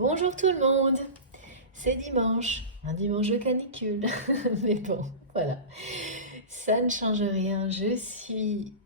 Bonjour tout le monde, c'est dimanche, un dimanche de canicule, mais bon, voilà, ça ne change rien, je suis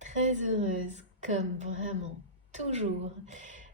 très heureuse, comme vraiment, toujours,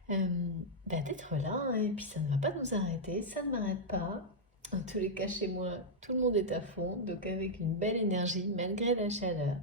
d'être là, hein, et puis ça ne va pas nous arrêter, ça ne m'arrête pas. En tous les cas, chez moi, tout le monde est à fond, donc avec une belle énergie, malgré la chaleur.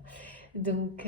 Donc,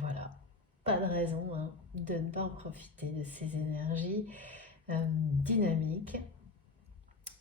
voilà, pas de raison hein, de ne pas en profiter de ces énergies dynamiques.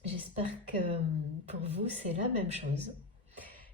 J'espère que pour vous, c'est la même chose,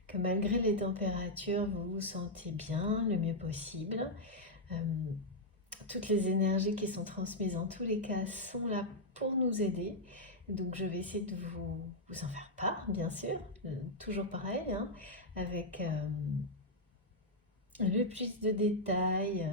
que malgré les températures, vous vous sentez bien, le mieux possible. Euh, Toutes les énergies qui sont transmises en tous les cas sont là pour nous aider. Donc je vais essayer de vous en faire part, bien sûr, toujours pareil, hein, avec le plus de détails,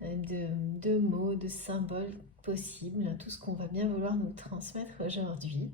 de mots, de symboles possibles, tout ce qu'on va bien vouloir nous transmettre aujourd'hui.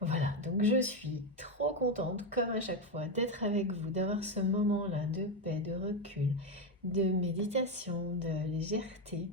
Voilà, donc je suis trop contente, comme à chaque fois, d'être avec vous, d'avoir ce moment-là de paix, de recul, de méditation, de légèreté,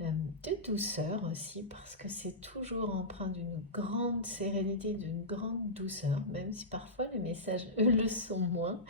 de douceur aussi, parce que c'est toujours empreint d'une grande sérénité, d'une grande douceur, même si parfois les messages, eux, le sont moins.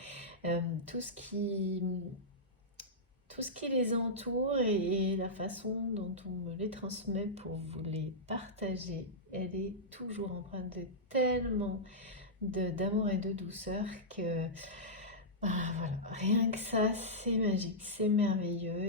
Euh, tout ce qui, tout ce qui les entoure et la façon dont on me les transmet pour vous les partager, elle est toujours empreinte de tellement d'amour et de douceur que voilà, rien que ça, c'est magique, c'est merveilleux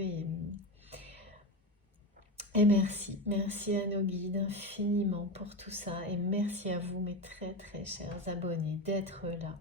et merci, merci à nos guides infiniment pour tout ça et merci à vous mes très très chers abonnés d'être là,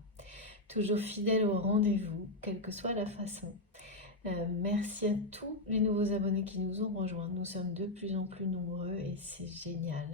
toujours fidèles au rendez-vous, quelle que soit la façon. Merci à tous les nouveaux abonnés qui nous ont rejoints. Nous sommes de plus en plus nombreux et c'est génial.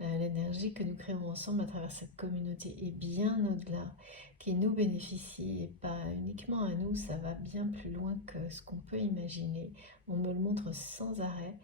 L'énergie que nous créons ensemble à travers cette communauté est bien au-delà, qui nous bénéficie et pas uniquement à nous, ça va bien plus loin que ce qu'on peut imaginer. On me le montre sans arrêt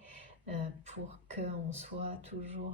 pour qu'on soit toujours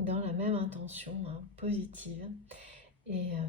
dans la même intention hein, positive et, euh,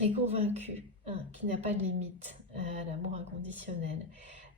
et convaincu hein, qu'il n'y a pas de limite à l'amour inconditionnel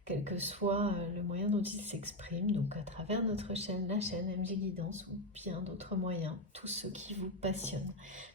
quel que soit le moyen dont il s'exprime, donc à travers notre chaîne, la chaîne MJ Guidance ou bien d'autres moyens, tous ceux qui vous passionnent,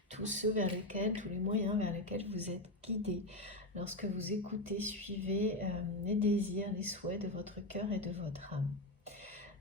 tous ceux vers lesquels, tous les moyens vers lesquels vous êtes guidés lorsque vous écoutez, suivez les désirs, les souhaits de votre cœur et de votre âme.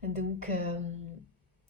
Donc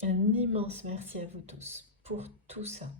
un immense merci à vous tous pour tout ça.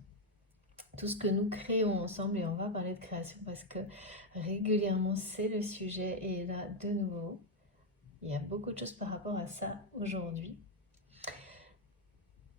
Tout ce que nous créons ensemble et on va parler de création parce que régulièrement c'est le sujet et là de nouveau il y a beaucoup de choses par rapport à ça aujourd'hui.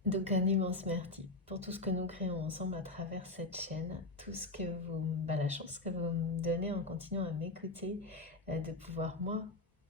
Donc un immense merci pour tout ce que nous créons ensemble à travers cette chaîne, tout ce que la chance que vous me donnez en continuant à m'écouter, de pouvoir moi,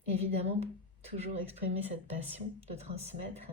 évidemment, toujours exprimer cette passion, de transmettre,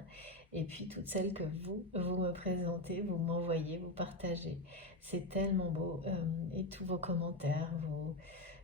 et puis toutes celles que vous me présentez, vous m'envoyez, vous partagez. C'est tellement beau, et tous vos commentaires, vos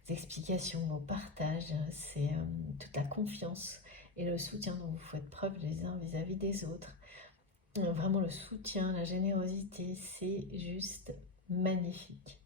explications, vos partages, c'est toute la confiance et le soutien dont vous faites preuve les uns vis-à-vis des autres. Vraiment le soutien, la générosité, c'est juste magnifique.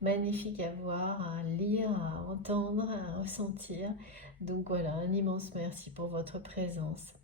Magnifique à voir, à lire, à entendre, à ressentir. Donc voilà, un immense merci pour votre présence.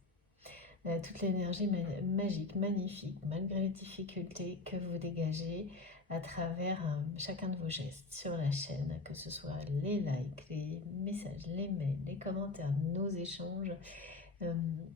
Toute l'énergie magique, magnifique, malgré les difficultés que vous dégagez à travers chacun de vos gestes sur la chaîne, que ce soit les likes, les messages, les mails, les commentaires, nos échanges,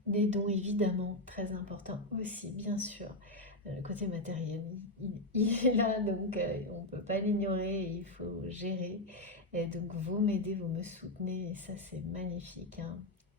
les dons évidemment, très important aussi, bien sûr. Le côté matériel, il est là, donc on ne peut pas l'ignorer, il faut gérer. Et donc vous m'aidez, vous me soutenez, et ça c'est magnifique. Hein.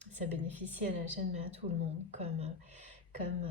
Ça bénéficie à la chaîne, mais à tout le monde, comme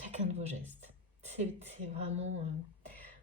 chacun de vos gestes. C'est vraiment,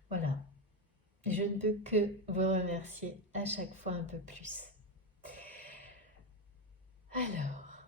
voilà, je ne peux que vous remercier à chaque fois un peu plus. Alors,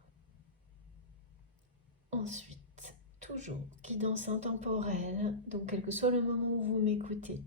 ensuite, toujours guidance intemporelle, donc quel que soit le moment où vous m'écoutez,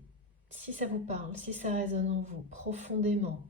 si ça vous parle, si ça résonne en vous profondément,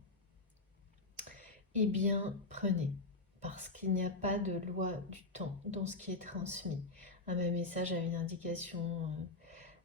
eh bien prenez, parce qu'il n'y a pas de loi du temps dans ce qui est transmis. Un même message a une indication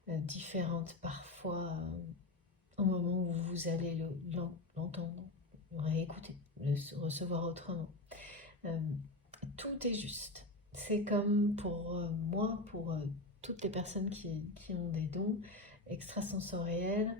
différente parfois au moment où vous allez l'entendre, le réécouter, le recevoir autrement. Tout est juste. C'est comme pour moi, pour toutes les personnes qui ont des dons extrasensoriels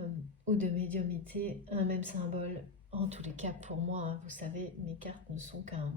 euh, ou de médiumnité, un même symbole. En tous les cas, pour moi, hein, vous savez, mes cartes ne sont qu'un...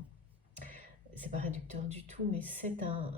C'est pas réducteur du tout, mais c'est un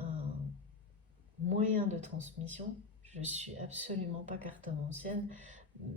moyen de transmission. Je suis absolument pas cartomancienne,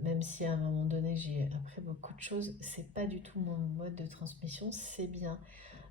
même si à un moment donné j'ai appris beaucoup de choses. C'est pas du tout mon mode de transmission, c'est bien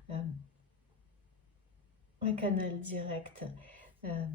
euh, un canal direct euh,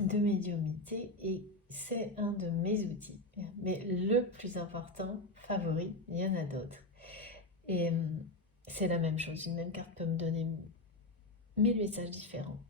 de médiumnité et c'est un de mes outils. Mais le plus important, favori, il y en a d'autres. Et c'est la même chose. Une même carte peut me donner 1000 messages différents.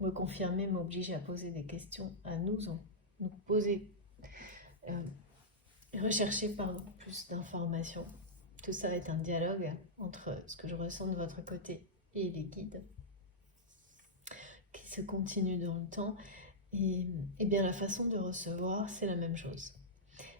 Me confirmer, m'obliger à poser des questions, à nous poser, euh, rechercher pardon, plus d'informations. Tout ça est un dialogue entre ce que je ressens de votre côté et les guides qui se continue dans le temps. Et bien la façon de recevoir, c'est la même chose.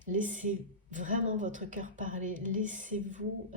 Laissez vraiment votre cœur parler, laissez-vous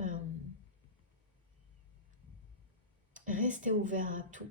rester ouvert à tout,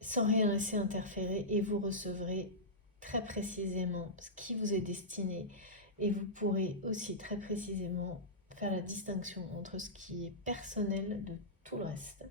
sans rien laisser interférer et vous recevrez très précisément ce qui vous est destiné et vous pourrez aussi très précisément faire la distinction entre ce qui est personnel de tout le reste,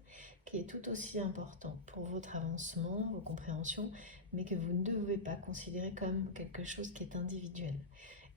qui est tout aussi important pour votre avancement, vos compréhensions, mais que vous ne devez pas considérer comme quelque chose qui est individuel.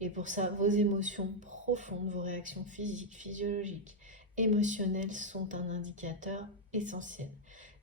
Et pour ça, vos émotions profondes, vos réactions physiques, physiologiques, émotionnelles sont un indicateur essentiel.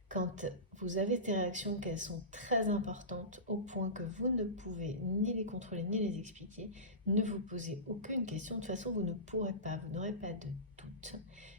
Quand vous avez des réactions qu'elles sont très importantes au point que vous ne pouvez ni les contrôler ni les expliquer, ne vous posez aucune question. De toute façon, vous ne pourrez pas, vous n'aurez pas de doute.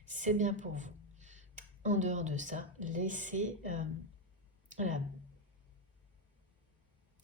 C'est bien pour vous. En dehors de ça, laissez voilà,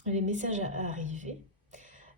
les messages arriver,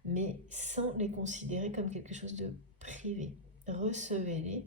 mais sans les considérer comme quelque chose de privé. Recevez-les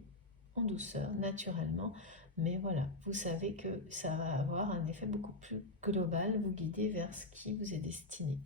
en douceur, naturellement, mais voilà, vous savez que ça va avoir un effet beaucoup plus global, vous guider vers ce qui vous est destiné.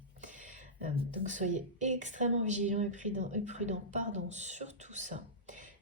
Donc soyez extrêmement vigilants et prudents, pardon, sur tout ça.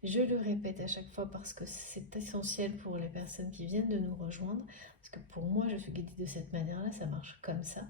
Je le répète à chaque fois parce que c'est essentiel pour les personnes qui viennent de nous rejoindre, parce que pour moi, je suis guidée de cette manière-là, ça marche comme ça.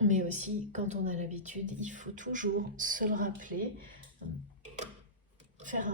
Mais aussi, quand on a l'habitude, il faut toujours se le rappeler, faire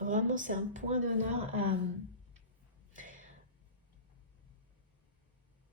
vraiment, c'est un point d'honneur à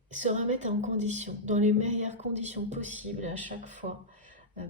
se remettre en condition, dans les meilleures conditions possibles à chaque fois,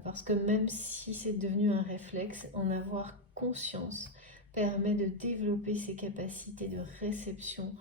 parce que même si c'est devenu un réflexe, en avoir conscience permet de développer ses capacités de réception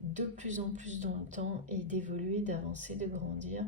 de plus en plus dans le temps et d'évoluer, d'avancer, de grandir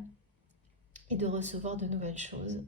et de recevoir de nouvelles choses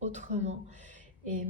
autrement. Et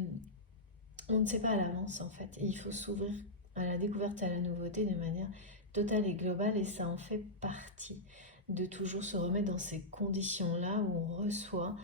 on ne sait pas à l'avance en fait, et il faut s'ouvrir à la découverte, à la nouveauté de manière totale et globale, et ça en fait partie de toujours se remettre dans ces conditions-là où on reçoit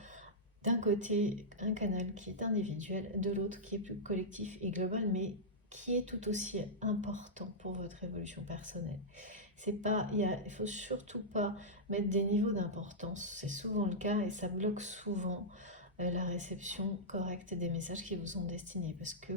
d'un côté un canal qui est individuel, de l'autre qui est plus collectif et global, mais qui est tout aussi important pour votre évolution personnelle. C'est pas, il faut surtout pas mettre des niveaux d'importance, c'est souvent le cas et ça bloque souvent la réception correcte des messages qui vous sont destinés. Parce que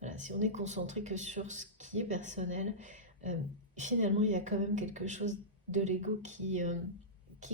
voilà, si on est concentré que sur ce qui est personnel, euh, finalement il y a quand même quelque chose de l'ego qui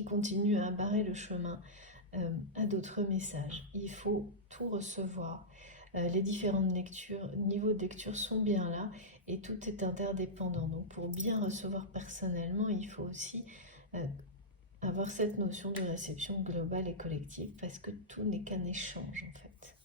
continue à barrer le chemin à d'autres messages. Il faut tout recevoir. Les différentes lectures, niveaux de lecture sont bien là et tout est interdépendant. Donc pour bien recevoir personnellement, il faut aussi avoir cette notion de réception globale et collective parce que tout n'est qu'un échange en fait.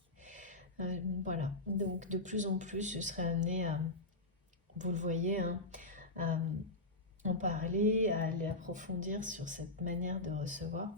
Voilà, donc de plus en plus je serai amenée à, vous le voyez, hein, à en parler, à aller approfondir sur cette manière de recevoir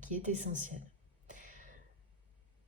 qui est essentielle.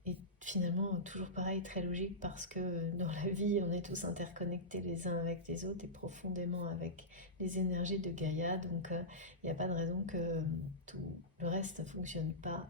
Et finalement, toujours pareil, très logique parce que dans la vie, on est tous interconnectés les uns avec les autres et profondément avec les énergies de Gaïa. Donc, il n'y a pas de raison que tout le reste ne fonctionne pas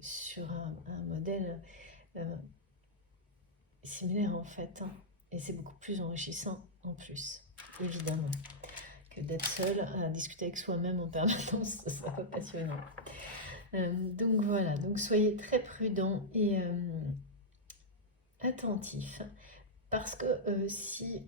sur un modèle similaire en fait. Hein. Et c'est beaucoup plus enrichissant en plus, évidemment, que d'être seul à discuter avec soi-même en permanence. Ce sera pas passionnant. Donc voilà, donc soyez très prudents et attentifs. Parce que si,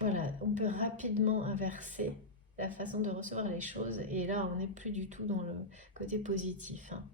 voilà, on peut rapidement inverser la façon de recevoir les choses, et là, on n'est plus du tout dans le côté positif, hein.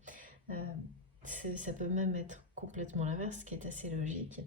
Ça peut même être complètement l'inverse, ce qui est assez logique.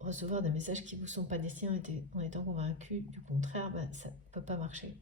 Recevoir des messages qui ne vous sont pas destinés en étant convaincu du contraire, ça ne peut pas marcher.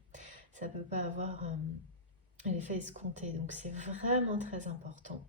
Ça ne peut pas avoir l'effet escompté. Donc c'est vraiment très important.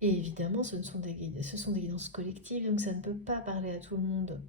Et évidemment, ce sont des guidances collectives, donc ça ne peut pas parler à tout le monde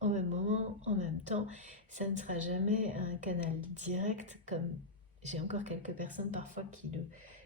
au même moment, en même temps. Ça ne sera jamais un canal direct, comme j'ai encore quelques personnes parfois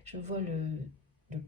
je vois le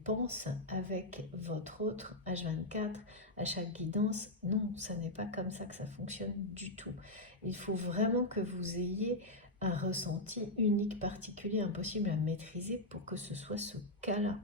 pense avec votre autre H24 à chaque guidance. Non, ça n'est pas comme ça que ça fonctionne du tout. Il faut vraiment que vous ayez un ressenti unique, particulier, impossible à maîtriser pour que ce soit ce cas-là.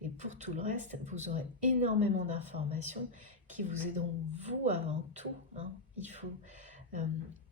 Et pour tout le reste, vous aurez énormément d'informations qui vous aideront vous avant tout, hein. Il faut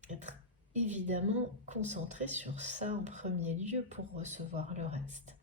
être évidemment concentré sur ça en premier lieu pour recevoir le reste.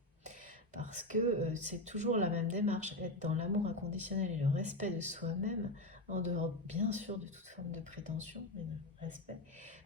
Parce que c'est toujours la même démarche, être dans l'amour inconditionnel et le respect de soi-même, en dehors bien sûr de toute forme de prétention, mais de respect,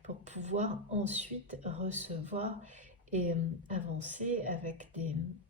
pour pouvoir ensuite recevoir et avancer avec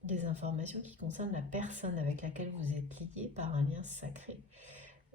des informations qui concernent la personne avec laquelle vous êtes lié par un lien sacré.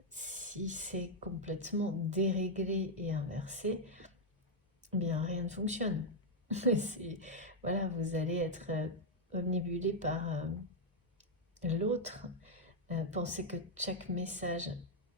Si c'est complètement déréglé et inversé, eh bien rien ne fonctionne. Voilà, vous allez être omnibulé par l'autre, pensez que chaque message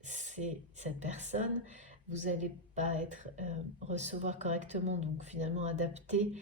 c'est cette personne, vous n'allez pas recevoir correctement, donc finalement adapter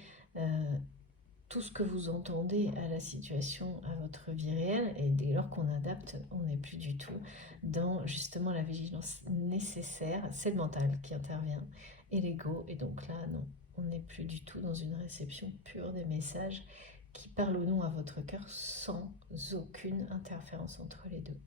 tout ce que vous entendez à la situation, à votre vie réelle, et dès lors qu'on adapte, on n'est plus du tout dans justement la vigilance nécessaire. C'est le mental qui intervient et l'ego, et donc là non, on n'est plus du tout dans une réception pure des messages qui parlent ou non à votre cœur sans aucune interférence entre les deux.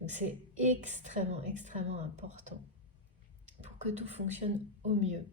Donc c'est extrêmement extrêmement important pour que tout fonctionne au mieux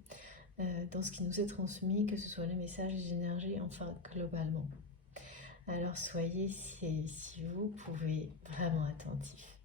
dans ce qui nous est transmis, que ce soit les messages, les énergies, enfin globalement. Alors soyez, si vous pouvez, vraiment attentifs.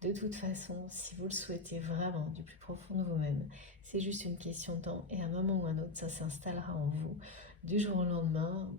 De toute façon, si vous le souhaitez vraiment du plus profond de vous-même, c'est juste une question de temps, et à un moment ou à un autre, ça s'installera en vous, du jour au lendemain,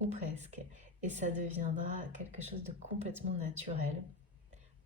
ou presque, et ça deviendra quelque chose de complètement naturel.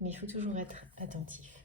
Mais il faut toujours être attentif.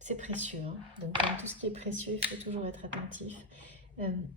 C'est précieux, hein. Donc comme tout ce qui est précieux, il faut toujours être attentif.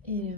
Et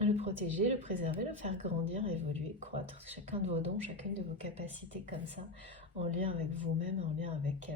le protéger, le préserver, le faire grandir, évoluer, croître. Chacun de vos dons, chacune de vos capacités comme ça, en lien avec vous-même, en lien avec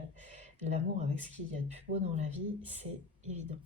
l'amour, avec ce qu'il y a de plus beau dans la vie, c'est évident.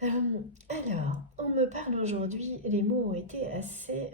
Alors, on me parle aujourd'hui, les mots ont été assez...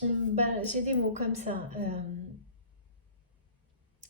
j'ai des mots comme ça.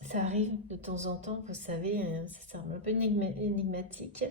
Ça arrive de temps en temps, vous savez, ça semble un peu énigmatique.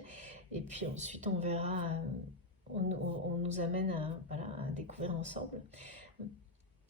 Et puis ensuite, on verra, on nous amène à découvrir ensemble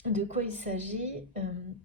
de quoi il s'agit.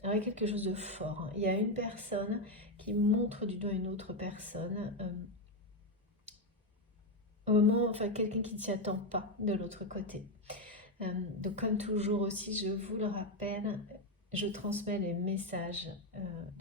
Avec quelque chose de fort, hein. Il y a une personne qui montre du doigt une autre personne. Au moment, enfin, quelqu'un qui ne s'y attend pas de l'autre côté. Donc, comme toujours aussi, je vous le rappelle, je transmets les messages,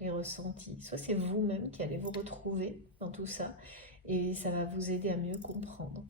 les ressentis. Soit c'est vous-même qui allez vous retrouver dans tout ça, et ça va vous aider à mieux comprendre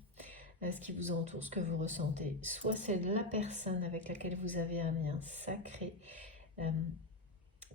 ce qui vous entoure, ce que vous ressentez. Soit c'est la personne avec laquelle vous avez un lien sacré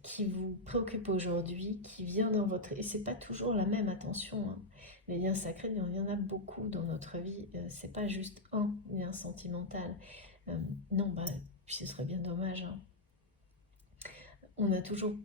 qui vous préoccupe aujourd'hui, qui vient dans votre... Et c'est pas toujours la même attention, hein. Les liens sacrés, il y en a beaucoup dans notre vie. C'est pas juste un lien sentimental. Non, puis ce serait bien dommage, hein. On a toujours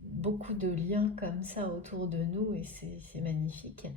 beaucoup de liens comme ça autour de nous, et c'est magnifique.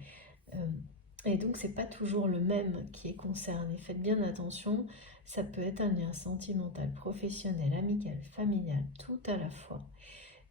Et donc c'est pas toujours le même qui est concerné. Faites bien attention, ça peut être un lien sentimental, professionnel, amical, familial, tout à la fois.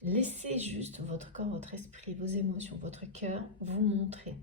Laissez juste votre corps, votre esprit, vos émotions, votre cœur vous montrer.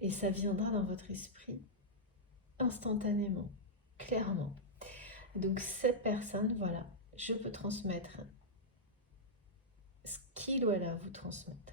Et ça viendra dans votre esprit instantanément, clairement. Donc cette personne, voilà, je peux transmettre ce qu'il ou elle a à vous transmettre.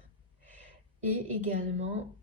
Et également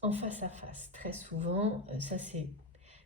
en face à face. Très souvent, ça c'est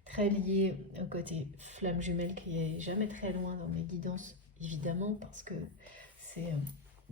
très lié au côté flamme jumelle qui est jamais très loin dans mes guidances, évidemment, parce que c'est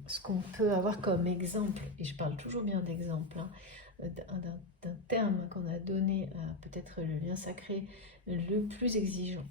ce qu'on peut avoir comme exemple, et je parle toujours bien d'exemple, hein. d'un terme qu'on a donné à peut-être le lien sacré le plus exigeant,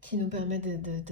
qui nous permet de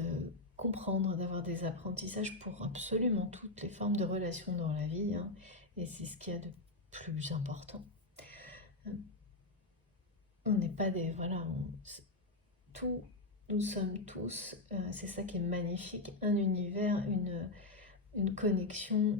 comprendre, d'avoir des apprentissages pour absolument toutes les formes de relations dans la vie, hein, et c'est ce qu'il y a de plus important. On n'est pas des... Voilà, nous sommes tous, c'est ça qui est magnifique, un univers, une connexion,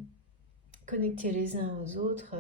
connectés les uns aux autres,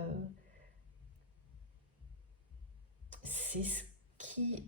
c'est ce qui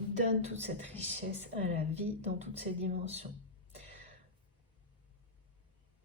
donne toute cette richesse à la vie dans toutes ses dimensions.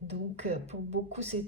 Donc pour beaucoup, ce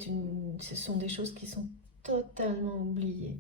sont des choses qui sont totalement oubliées.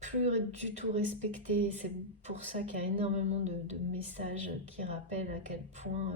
Plus du tout respectées. C'est pour ça qu'il y a énormément de messages qui rappellent à quel point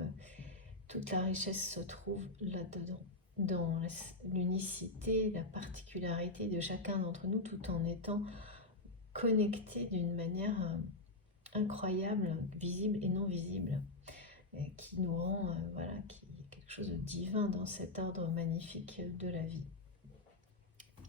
toute la richesse se trouve là-dedans, dans l'unicité, la particularité de chacun d'entre nous, tout en étant connectés d'une manière incroyable, visible et non visible, qui nous rend voilà, qui est quelque chose de divin dans cet ordre magnifique de la vie.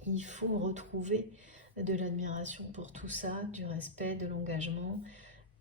Il faut retrouver de l'admiration pour tout ça, du respect, de l'engagement,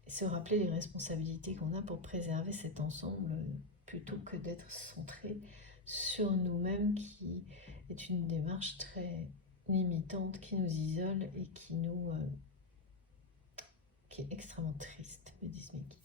et se rappeler les responsabilités qu'on a pour préserver cet ensemble plutôt que d'être centré sur nous-mêmes, qui est une démarche très limitante, qui nous isole et qui est extrêmement triste, me disent mes guides.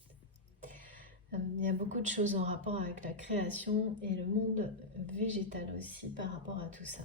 Il y a beaucoup de choses en rapport avec la création et le monde végétal aussi par rapport à tout ça.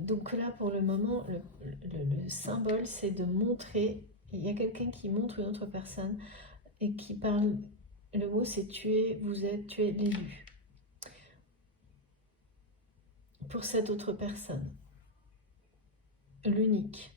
Donc là, pour le moment, le symbole, c'est de montrer. Il y a quelqu'un qui montre une autre personne et qui parle. Le mot, c'est tu es l'élu. Pour cette autre personne, l'unique.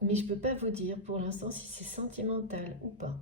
Mais je ne peux pas vous dire pour l'instant si c'est sentimental ou pas.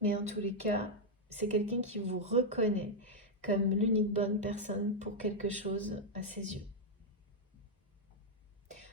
Mais en tous les cas, c'est quelqu'un qui vous reconnaît comme l'unique bonne personne pour quelque chose à ses yeux.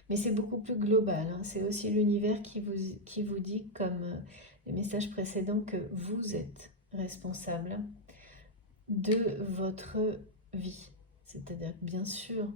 Mais c'est beaucoup plus global, hein. C'est aussi l'univers qui vous dit, comme les messages précédents, que vous êtes responsable de votre vie. C'est-à-dire que bien sûr,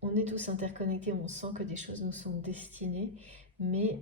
on est tous interconnectés, on sent que des choses nous sont destinées, mais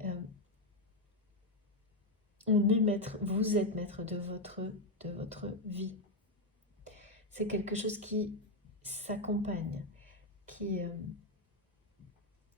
vous êtes maître de votre vie. C'est quelque chose qui s'accompagne, qui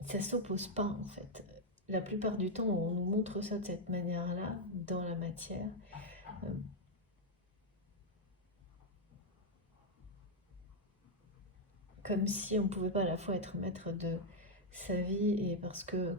ça s'oppose pas en fait. La plupart du temps, on nous montre ça de cette manière-là dans la matière. Comme si on ne pouvait pas à la fois être maître de sa vie et parce que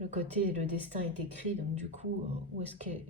le côté le destin est écrit, donc du coup, où est-ce qu'il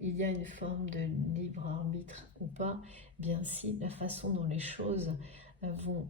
y a une forme de libre arbitre ou pas? Bien si, la façon dont les choses vont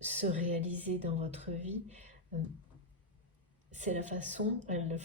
se réaliser dans votre vie, c'est la façon, elles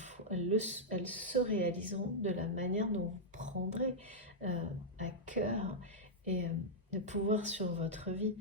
se réaliseront de la manière dont vous prendrez à cœur et le pouvoir sur votre vie.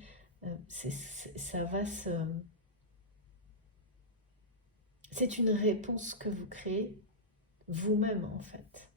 Ça va se... C'est une réponse que vous créez vous-même en fait.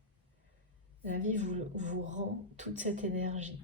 La vie vous rend toute cette énergie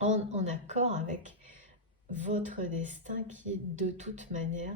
en accord avec votre destin qui est de toute manière,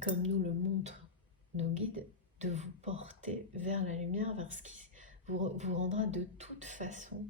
comme nous le montrent nos guides, de vous porter vers la lumière, vers ce qui vous rendra de toute façon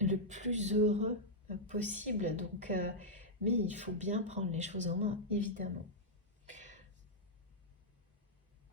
le plus heureux possible. Donc, mais il faut bien prendre les choses en main, évidemment.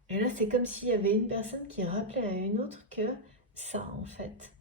Et là, c'est comme s'il y avait une personne qui rappelait à une autre que ça, en fait,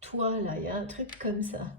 toi, là, il y a un truc comme ça.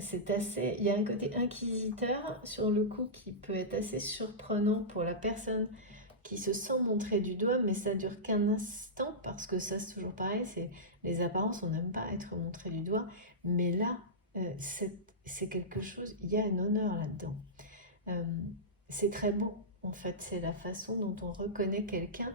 C'est assez... Il y a un côté inquisiteur, sur le coup, qui peut être assez surprenant pour la personne qui se sent montrer du doigt, mais ça dure qu'un instant, parce que ça, c'est toujours pareil, c'est les apparences, on n'aime pas être montré du doigt, mais là, c'est quelque chose, il y a un honneur là-dedans. C'est très beau, en fait, c'est la façon dont on reconnaît quelqu'un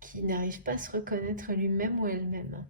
qui n'arrive pas à se reconnaître lui-même ou elle-même.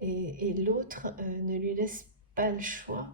Et l'autre ne lui laisse pas le choix,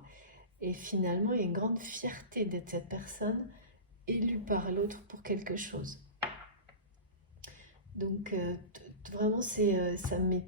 et finalement, il y a une grande fierté d'être cette personne élue par l'autre pour quelque chose. Donc, vraiment, ça m'est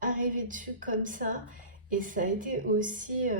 arrivé dessus comme ça. Et ça a été aussi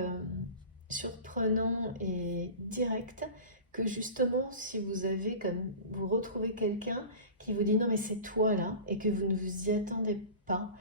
surprenant et direct que justement, si vous avez comme vous retrouvez quelqu'un qui vous dit non mais c'est toi là et que vous ne vous y attendez pas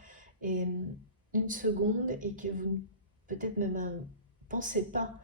et une seconde et que vous peut-être même pensez pas,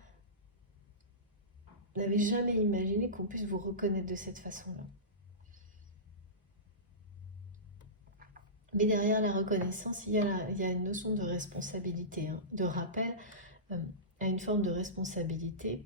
n'avez jamais imaginé qu'on puisse vous reconnaître de cette façon-là. Mais derrière la reconnaissance, il y a une notion de responsabilité, hein, de rappel euh, à une forme de responsabilité,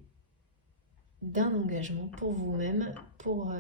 d'un engagement pour vous-même, pour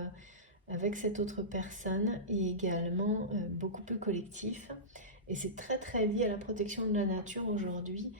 avec cette autre personne et également beaucoup plus collectif. Et c'est très très lié à la protection de la nature aujourd'hui,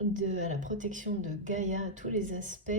à la protection de Gaïa, à tous les aspects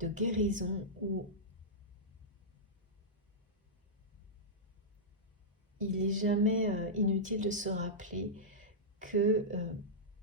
de guérison où il n'est jamais inutile de se rappeler que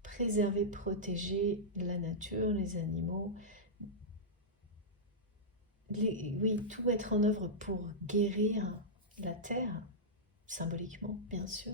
préserver, protéger la nature, les animaux, oui, tout mettre en œuvre pour guérir la terre, symboliquement bien sûr,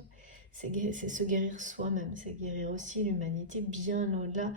c'est se guérir soi-même, c'est guérir aussi l'humanité bien au-delà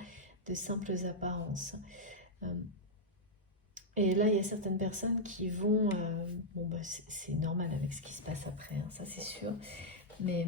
de simples apparences. Euh, Et là, il y a certaines personnes qui vont... bon, bah, c'est normal avec ce qui se passe après, hein, ça c'est sûr. Mais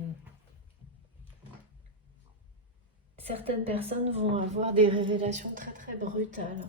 certaines personnes vont avoir des révélations très très brutales.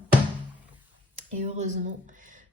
Et heureusement,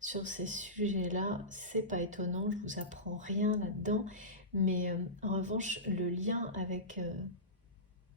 sur ces sujets-là, c'est pas étonnant, je vous apprends rien là-dedans. Mais en revanche, le lien avec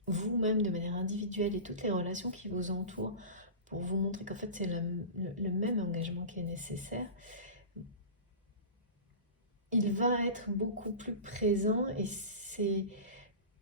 vous-même de manière individuelle et toutes les relations qui vous entourent, pour vous montrer qu'en fait c'est le même engagement qui est nécessaire, il va être beaucoup plus présent et c'est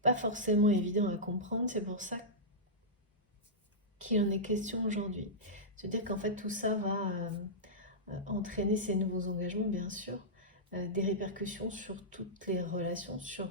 pas forcément évident à comprendre. C'est pour ça qu'il en est question aujourd'hui. C'est-à-dire qu'en fait tout ça va entraîner ces nouveaux engagements, bien sûr, des répercussions sur toutes les relations, sur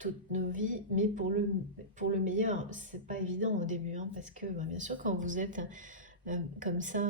toutes nos vies, mais pour le meilleur. C'est pas évident au début, hein, parce que bah, bien sûr quand vous êtes comme ça,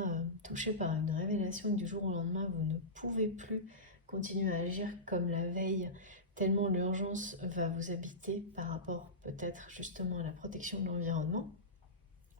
touché par une révélation et du jour au lendemain, vous ne pouvez plus continuer à agir comme la veille, tellement l'urgence va vous habiter par rapport peut-être justement à la protection de l'environnement.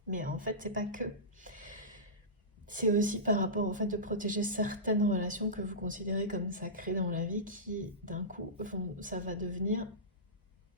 Mais en fait, c'est pas que. C'est aussi par rapport au fait de protéger certaines relations que vous considérez comme sacrées dans la vie qui, d'un coup, ça va devenir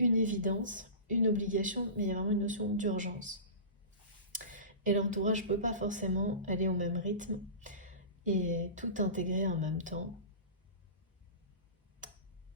une évidence, une obligation, mais il y a vraiment une notion d'urgence. Et l'entourage ne peut pas forcément aller au même rythme et tout intégrer en même temps.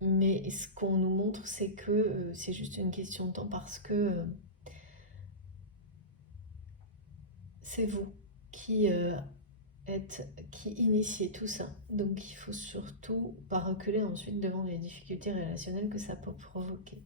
Mais ce qu'on nous montre, c'est que c'est juste une question de temps parce que c'est vous qui qui initiez tout ça. Donc il faut surtout pas reculer ensuite devant les difficultés relationnelles que ça peut provoquer.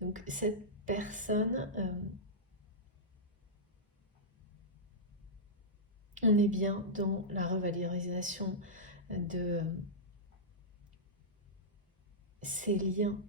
Donc cette personne, on est bien dans la revalorisation de ces liens,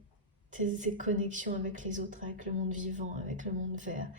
ces connexions avec les autres, avec le monde vivant, avec le monde vert,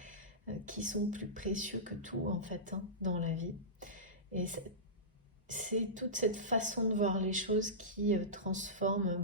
qui sont plus précieux que tout en fait, hein, dans la vie. Et c'est toute cette façon de voir les choses qui transformera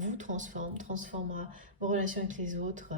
vos relations avec les autres,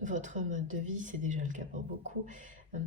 votre mode de vie, c'est déjà le cas pour beaucoup, euh,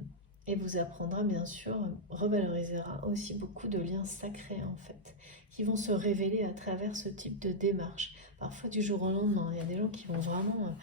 et vous apprendra bien sûr, revalorisera aussi beaucoup de liens sacrés en fait, qui vont se révéler à travers ce type de démarche. Parfois du jour au lendemain, il y a des gens qui vont vraiment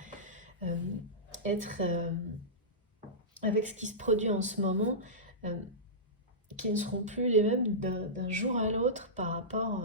euh, être avec ce qui se produit en ce moment, euh, qui ne seront plus les mêmes d'un jour à l'autre par rapport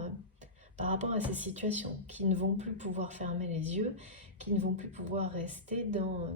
à ces situations, qui ne vont plus pouvoir fermer les yeux, qui ne vont plus pouvoir rester dans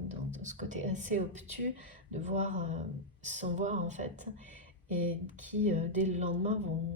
ce côté assez obtus de voir sans voir en fait, et qui dès le lendemain vont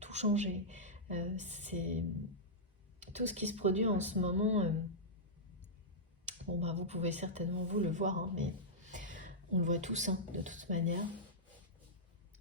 tout changer. C'est tout ce qui se produit en ce moment. Bon bah vous pouvez certainement vous le voir, hein, mais on le voit tous, hein, de toute manière.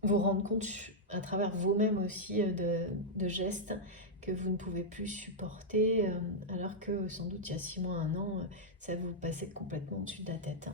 Vous rendre compte à travers vous-même aussi de gestes que vous ne pouvez plus supporter, alors que sans doute il y a 6 mois, 1 an, ça vous passait complètement au-dessus de la tête.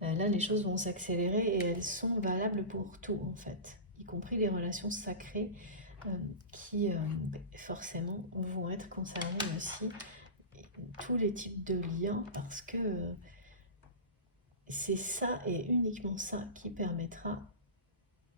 Là, les choses vont s'accélérer et elles sont valables pour tout en fait, y compris les relations sacrées qui forcément vont être concernées aussi tous les types de liens, parce que c'est ça et uniquement ça qui permettra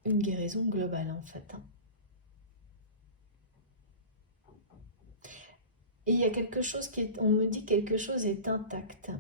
une guérison globale en fait. Et il y a quelque chose on me dit quelque chose est intact.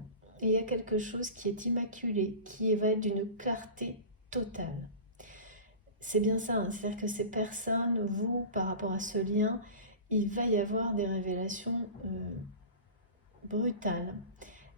Et il y a quelque chose qui est immaculé, qui va être d'une clarté totale. C'est bien ça, hein, c'est-à-dire que ces personnes, vous, par rapport à ce lien, il va y avoir des révélations brutales,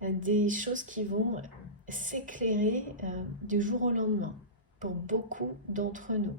des choses qui vont s'éclairer du jour au lendemain pour beaucoup d'entre nous.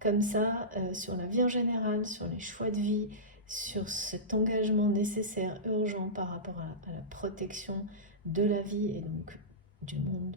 Comme ça, sur la vie en général, sur les choix de vie, sur cet engagement nécessaire, urgent par rapport à la protection de la vie et donc du monde,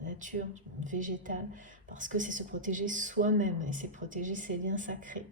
de la nature, du monde végétal, parce que c'est se protéger soi-même et c'est protéger ses liens sacrés.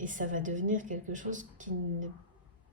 Et ça va devenir quelque chose qui ne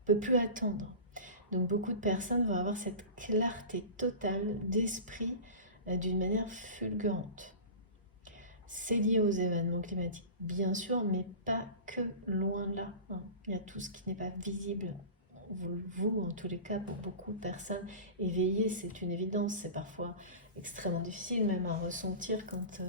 peut plus attendre. Donc beaucoup de personnes vont avoir cette clarté totale d'esprit d'une manière fulgurante. C'est lié aux événements climatiques, bien sûr, mais pas que loin de là. Il y a tout ce qui n'est pas visible. Vous, en tous les cas, pour beaucoup de personnes éveillées, c'est une évidence. C'est parfois extrêmement difficile même à ressentir quand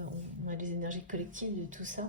on a les énergies collectives de tout ça.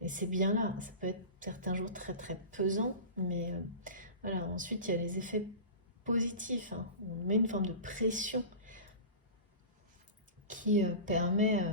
Et c'est bien là. Ça peut être certains jours très très pesant, mais voilà. Ensuite, il y a les effets positifs. On met une forme de pression qui permet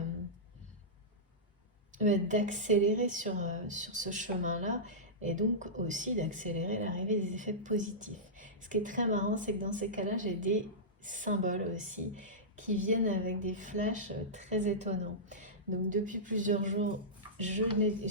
d'accélérer sur ce chemin-là et donc aussi d'accélérer l'arrivée des effets positifs. Ce qui est très marrant, c'est que dans ces cas-là, j'ai des symboles aussi qui viennent avec des flashs très étonnants. Donc depuis plusieurs jours, j'ai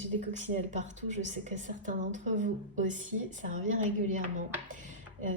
des coccinelles partout. Je sais que certains d'entre vous aussi, ça revient régulièrement.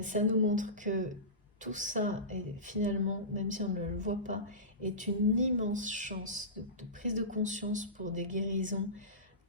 Ça nous montre que tout ça, est finalement, même si on ne le voit pas, est une immense chance de prise de conscience pour des guérisons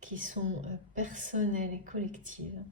qui sont personnelles et collectives.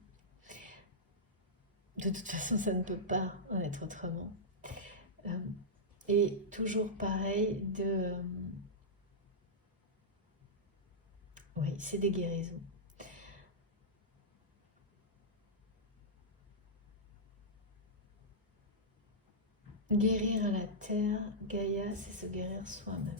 De toute façon, ça ne peut pas en être autrement. Et toujours pareil, oui, c'est des guérisons. Guérir à la terre, Gaïa, c'est se guérir soi-même.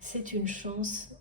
C'est une chance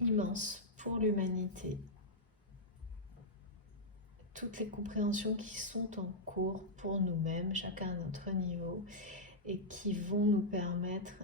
immense pour l'humanité. Toutes les compréhensions qui sont en cours pour nous-mêmes, chacun à notre niveau, et qui vont nous permettre,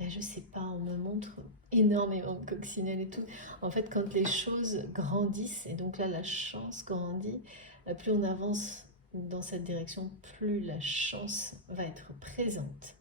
je sais pas, on me montre énormément de coccinelles et tout. En fait, quand les choses grandissent, et donc là la chance grandit, plus on avance dans cette direction, plus la chance va être présente.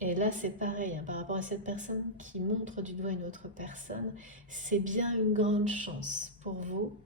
Et là, c'est pareil, par rapport à cette personne qui montre du doigt une autre personne, c'est bien une grande chance pour vous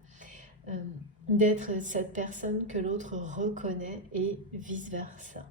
d'être cette personne que l'autre reconnaît et vice-versa.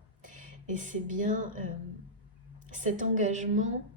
Et c'est bien cet engagement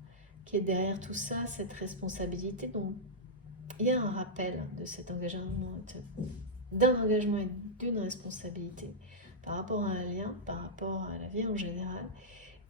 qui est derrière tout ça, cette responsabilité. Donc, il y a un rappel de cet engagement, d'un engagement et d'une responsabilité par rapport à un lien, par rapport à la vie en général.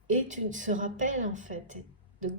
Et ce rappel, en fait,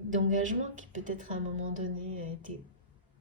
d'engagement qui peut-être à un moment donné a été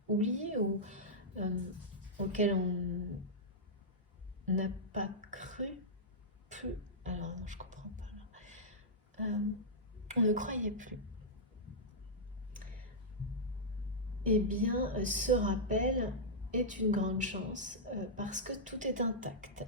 oublié ou auquel on n'a pas cru plus. Alors non, je comprends pas là. On ne croyait plus. Eh bien, ce rappel est une grande chance parce que tout est intact.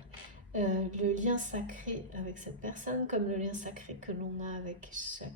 Le lien sacré avec cette personne, comme le lien sacré que l'on a avec chaque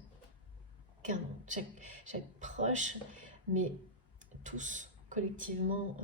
proche, mais tous collectivement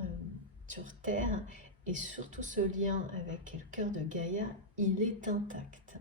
sur Terre, et surtout ce lien avec le cœur de Gaïa, il est intact.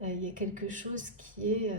Il y a quelque chose qui est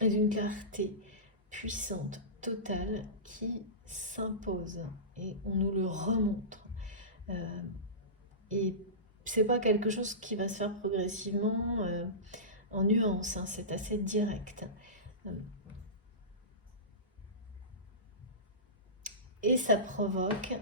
d'une clarté puissante, totale, qui s'impose et on nous le remontre. Et c'est pas quelque chose qui va se faire progressivement en nuances, c'est assez direct. Et ça provoque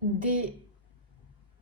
des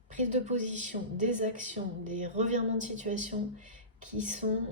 prises de position, des actions, des revirements de situation qui seront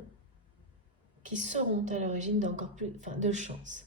à l'origine d'encore plus de chance.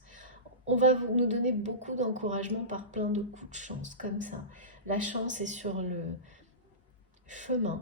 On va nous donner beaucoup d'encouragement par plein de coups de chance, comme ça. La chance est sur chemin,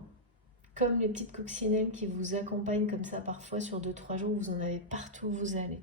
comme les petites coccinelles qui vous accompagnent comme ça parfois sur 2-3 jours, vous en avez partout où vous allez.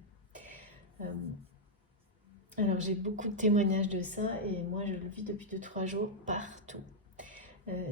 Alors j'ai beaucoup de témoignages de ça et moi je le vis depuis 2-3 jours partout.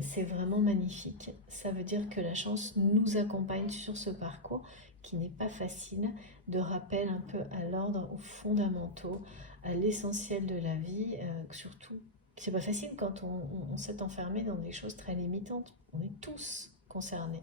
C'est vraiment magnifique. Ça veut dire que la chance nous accompagne sur ce parcours qui n'est pas facile, de rappel un peu à l'ordre, aux fondamentaux, à l'essentiel de la vie, surtout. C'est pas facile quand on s'est enfermé dans des choses très limitantes. On est tous concernés.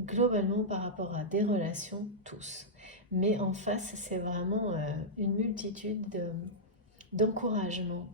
Globalement par rapport à des relations, tous. Mais en face, c'est vraiment une multitude d'encouragements,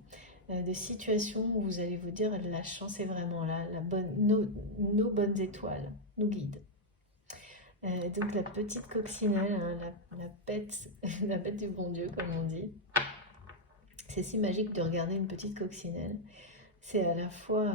de situations où vous allez vous dire la chance est vraiment là, nos bonnes étoiles nous guident. Donc la petite coccinelle, hein, la bête, la bête du bon Dieu comme on dit. C'est si magique de regarder une petite coccinelle. C'est à la fois,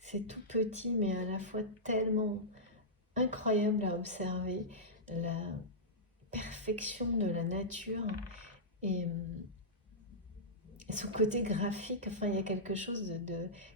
c'est tout petit, mais à la fois tellement incroyable à observer la perfection de la nature et son côté graphique. Enfin, il y a quelque chose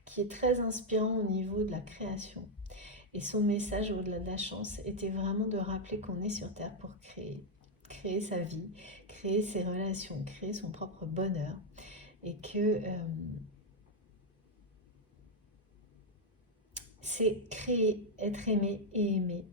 qui est très inspirant au niveau de la création. Et son message au-delà de la chance était vraiment de rappeler qu'on est sur Terre pour créer sa vie, créer ses relations, créer son propre bonheur. Et que c'est créer, être aimé et aimer.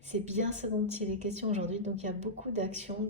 C'est bien ce dont il est question aujourd'hui. Donc il y a beaucoup d'actions,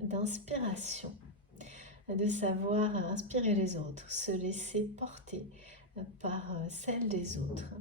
d'inspiration, de savoir inspirer les autres, se laisser porter par celle des autres,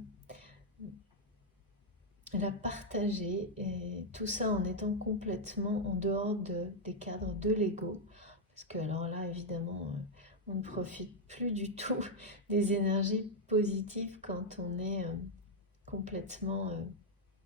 la partager, et tout ça en étant complètement en dehors des cadres de l'ego. Parce que alors là, évidemment, on ne profite plus du tout des énergies positives quand on est complètement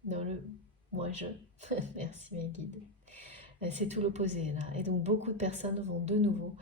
dans le moi-je. Merci mes guides. C'est tout l'opposé là. Et donc beaucoup de personnes vont de nouveau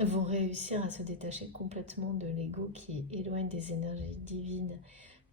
vont réussir à se détacher complètement de l'ego qui éloigne des énergies divines,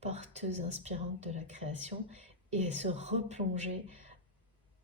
porteuses, inspirantes de la création, et se replonger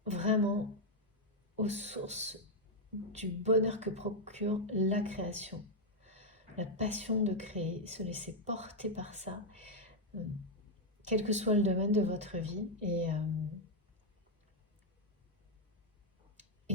vraiment aux sources du bonheur que procure la création. La passion de créer, se laisser porter par ça, quel que soit le domaine de votre vie, et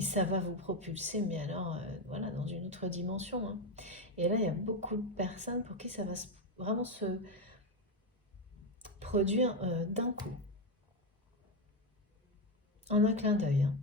ça va vous propulser, mais alors, voilà, dans une autre dimension, hein. Et là, il y a beaucoup de personnes pour qui ça va vraiment se produire d'un coup, en un clin d'œil, hein.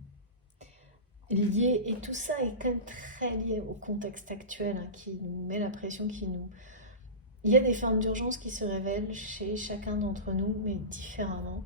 Lié, et tout ça est quand même très lié au contexte actuel, hein, qui nous met la pression, Il y a des formes d'urgence qui se révèlent chez chacun d'entre nous, mais différemment.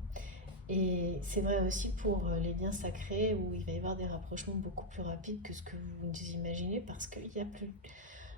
Et c'est vrai aussi pour les liens sacrés où il va y avoir des rapprochements beaucoup plus rapides que ce que vous imaginez parce qu'il n'y a plus.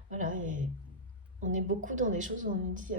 Voilà, et on est beaucoup dans des choses où on nous dit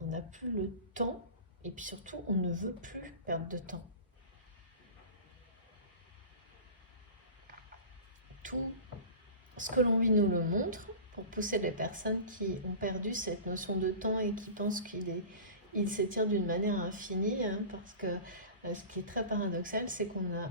on n'a plus le temps et puis surtout on ne veut plus perdre de temps. Tout ce que l'on vit nous le montre pour pousser les personnes qui ont perdu cette notion de temps et qui pensent il s'étire d'une manière infinie, hein, parce que ce qui est très paradoxal, c'est qu'on a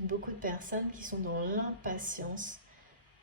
beaucoup de personnes qui sont dans l'impatience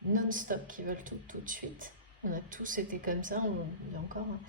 non-stop, qui veulent tout de suite. On a tous été comme ça, on l'est encore, hein,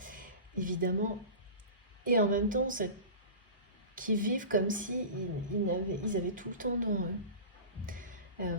évidemment. Et en même temps, qui vivent comme si ils avaient tout le temps devant eux.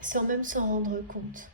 Sans même s'en rendre compte.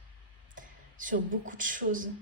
Sur beaucoup de choses.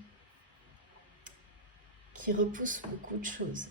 Qui repoussent beaucoup de choses.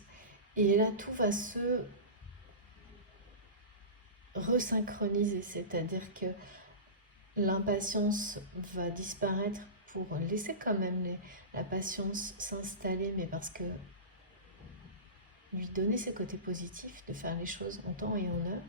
Et là, tout va se resynchroniser, c'est-à-dire que l'impatience va disparaître pour laisser quand même la patience s'installer, mais parce que lui donner ses côtés positifs, de faire les choses en temps et en heure.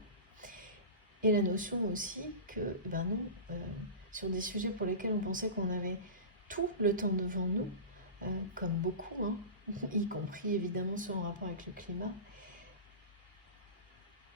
Et la notion aussi que, ben non, sur des sujets pour lesquels on pensait qu'on avait tout le temps devant nous, comme beaucoup, hein, y compris évidemment sur un rapport avec le climat,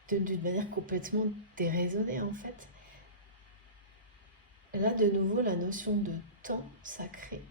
d'une manière complètement déraisonnée en fait. Là, de nouveau, la notion de temps sacré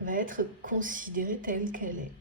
va être considérée telle qu'elle est.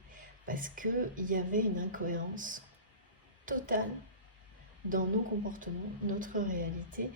Parce qu'il y avait une incohérence totale dans nos comportements, notre réalité.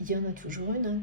Il y en a toujours une, hein.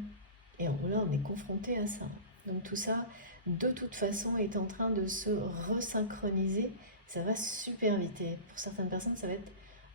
Et là, on est confronté à ça. Donc tout ça de toute façon est en train de se resynchroniser. Ça va super vite et pour certaines personnes, ça va être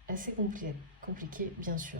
assez compliqué bien sûr,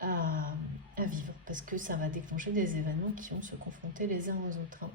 à vivre parce que ça va déclencher des événements qui vont se confronter les uns aux autres.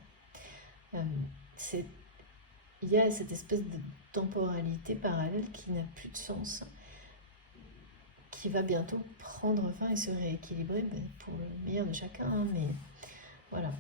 C'est, il y a cette espèce de temporalité parallèle qui n'a plus de sens, qui va bientôt prendre fin et se rééquilibrer pour le meilleur de chacun, mais voilà,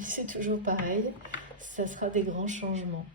c'est toujours pareil, ça sera des grands changements.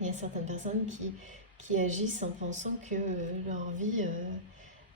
Il y a certaines personnes qui agissent en pensant que leur vie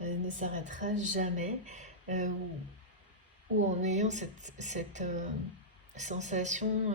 ne s'arrêtera jamais, ou en ayant cette sensation,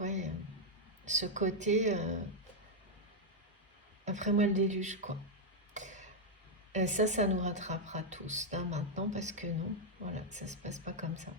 ouais, ce côté après moi le déluge, quoi. Ça nous rattrapera tous, là, maintenant, parce que non, voilà, ça se passe pas comme ça.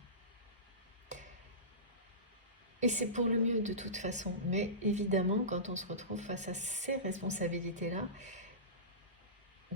Et c'est pour le mieux de toute façon. Mais évidemment, quand on se retrouve face à ces responsabilités-là,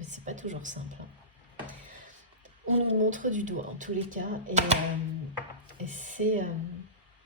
c'est pas toujours simple. On nous montre du doigt, en tous les cas, et c'est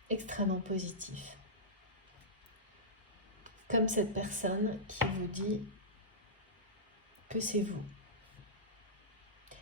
extrêmement positif. Comme cette personne qui vous dit que c'est vous.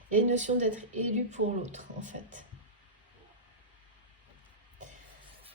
Il y a une notion d'être élu pour l'autre, en fait.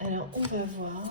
Alors, on va voir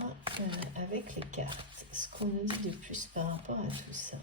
avec les cartes ce qu'on nous dit de plus par rapport à tout ça.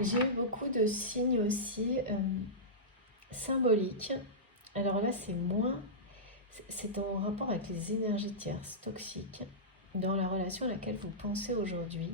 J'ai eu beaucoup de signes aussi symboliques. Alors là, c'est en rapport avec les énergies tierces toxiques dans la relation à laquelle vous pensez aujourd'hui.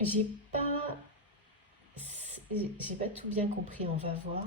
J'ai pas tout bien compris, on va voir.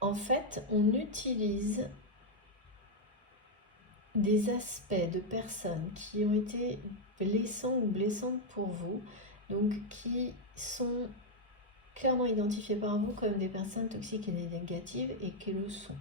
En fait, on utilise des aspects de personnes qui ont été blessants ou blessantes pour vous, donc qui sont clairement identifiées par vous comme des personnes toxiques et négatives et qui le sont.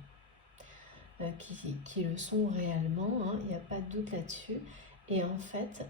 Qui le sont réellement, il n'y a pas de doute là-dessus. Et en fait,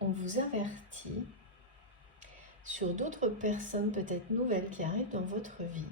on vous avertit sur d'autres personnes peut-être nouvelles qui arrivent dans votre vie.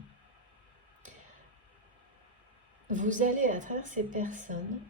Vous allez à travers ces personnes,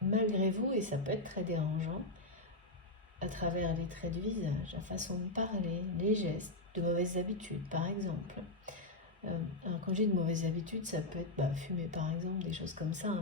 malgré vous, et ça peut être très dérangeant, à travers les traits du visage, la façon de parler, les gestes, de mauvaises habitudes par exemple. Alors quand j'ai de mauvaises habitudes, ça peut être fumer par exemple, des choses comme ça.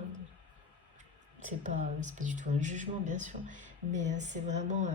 C'est pas du tout un jugement bien sûr, mais c'est vraiment,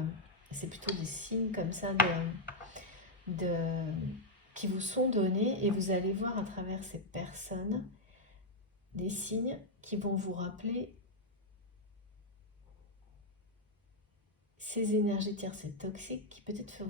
c'est plutôt des signes comme ça qui vous sont donnés et vous allez voir à travers ces personnes des signes qui vont vous rappeler ces énergies tierces et toxiques qui peut-être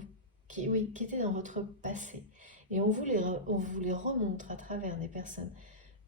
qui étaient dans votre passé. Et on vous les remontre à travers des personnes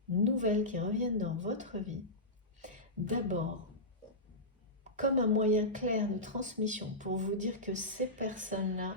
nouvelles qui reviennent dans votre vie. D'abord, comme un moyen clair de transmission pour vous dire que ces personnes-là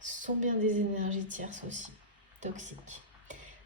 sont bien des énergies tierces aussi, toxiques,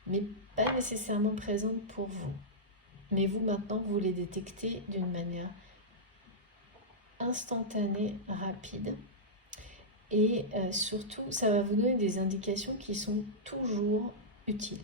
mais pas nécessairement présentes pour vous. Mais vous, maintenant, vous les détectez d'une manière instantanée, rapide. Et surtout, ça va vous donner des indications qui sont toujours utiles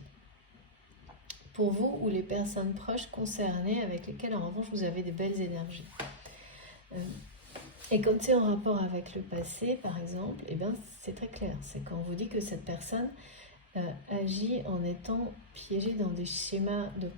pour vous ou les personnes proches concernées avec lesquelles, en revanche, vous avez des belles énergies. Et quand c'est en rapport avec le passé, par exemple, c'est très clair. C'est quand on vous dit que cette personne agit en étant piégée dans des schémas de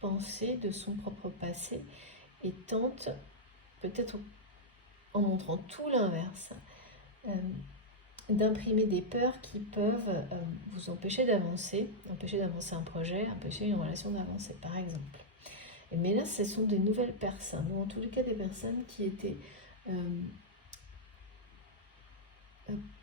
pensée de son propre passé et tente, peut-être en montrant tout l'inverse, d'imprimer des peurs qui peuvent vous empêcher d'avancer un projet, empêcher une relation d'avancer, par exemple. Mais là, ce sont des nouvelles personnes, ou en tous les cas des personnes qui étaient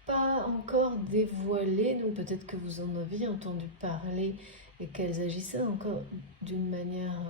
pas encore dévoilées, donc peut-être que vous en aviez entendu parler et qu'elles agissaient encore d'une manière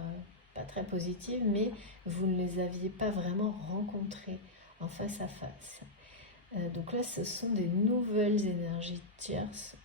pas très positive, mais vous ne les aviez pas vraiment rencontrées en face à face. Donc là, ce sont des nouvelles énergies tierces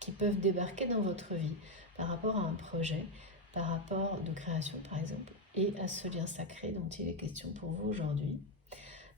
qui peuvent débarquer dans votre vie par rapport à un projet, par rapport de création par exemple, et à ce lien sacré dont il est question pour vous aujourd'hui.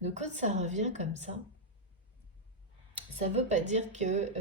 Donc quand ça revient comme ça ne veut pas dire que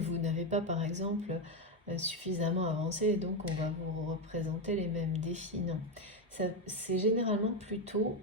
vous n'avez pas, par exemple, suffisamment avancé et donc on va vous représenter les mêmes défis. Non. C'est généralement plutôt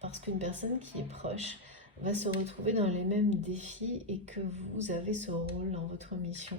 parce qu'une personne qui est proche va se retrouver dans les mêmes défis et que vous avez ce rôle dans votre mission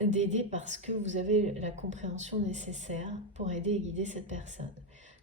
d'aider parce que vous avez la compréhension nécessaire pour aider et guider cette personne.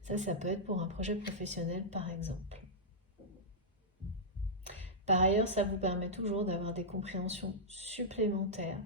Ça peut être pour un projet professionnel par exemple. Par ailleurs, ça vous permet toujours d'avoir des compréhensions supplémentaires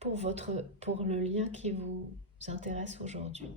pour le lien qui vous intéresse aujourd'hui.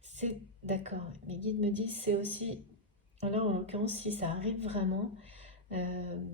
C'est d'accord, mes guides me disent c'est aussi, là en l'occurrence, si ça arrive vraiment, euh,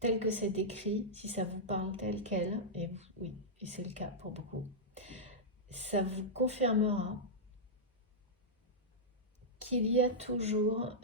tel que c'est décrit, si ça vous parle tel quel, et oui, et c'est le cas pour beaucoup, ça vous confirmera qu'il y a toujours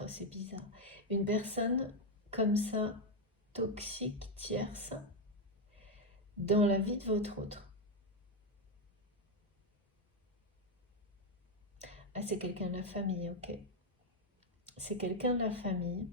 oh, c'est bizarre, une personne comme ça, toxique, tierce, dans la vie de votre autre. Ah, c'est quelqu'un de la famille, ok. C'est quelqu'un de la famille.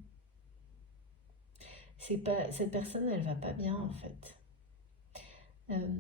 C'est pas, cette personne, elle va pas bien en fait. Euh,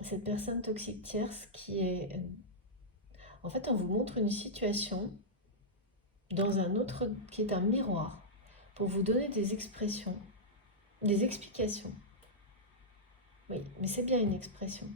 cette personne toxique tierce qui est... en fait, on vous montre une situation dans un autre qui est un miroir pour vous donner des expressions, des explications. Oui, mais c'est bien une expression.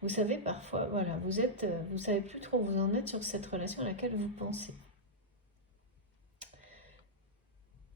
Vous savez, parfois, voilà, vous savez plus trop où vous en êtes sur cette relation à laquelle vous pensez.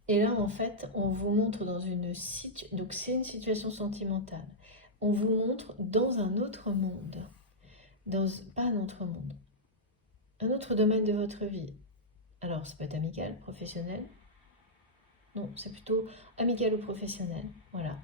Et là, en fait, on vous montre dans une situation, donc c'est une situation sentimentale. On vous montre dans un autre monde, pas un autre monde, un autre domaine de votre vie. Alors, ça peut être amical, professionnel. Non, c'est plutôt amical ou professionnel. Voilà.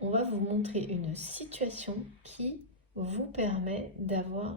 On va vous montrer une situation qui vous permet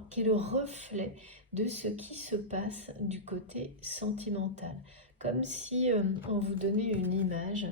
qui est le reflet de ce qui se passe du côté sentimental. Comme si on vous donnait une image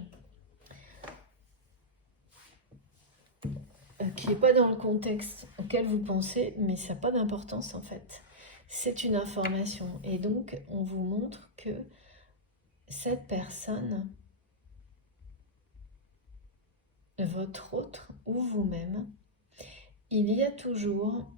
qui n'est pas dans le contexte auquel vous pensez, mais ça n'a pas d'importance en fait. C'est une information. Et donc, on vous montre que cette personne, votre autre ou vous-même, il y a toujours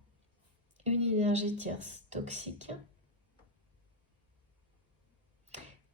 une énergie tierce toxique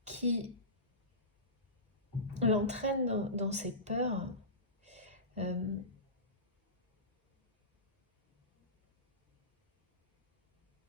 qui l'entraîne dans ses peurs, euh,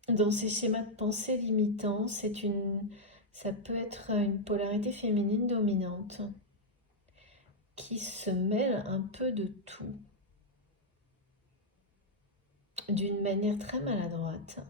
dans ses schémas de pensée limitants. Ça peut être une polarité féminine dominante qui se mêle un peu de tout d'une manière très maladroite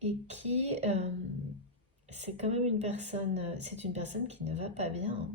et c'est quand même c'est une personne qui ne va pas bien hein,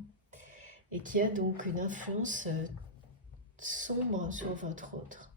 et qui a donc une influence sombre sur votre autre.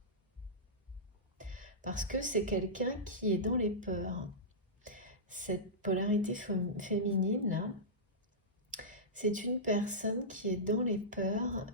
Parce que c'est quelqu'un qui est dans les peurs. Cette polarité féminine, là, c'est une personne qui est dans les peurs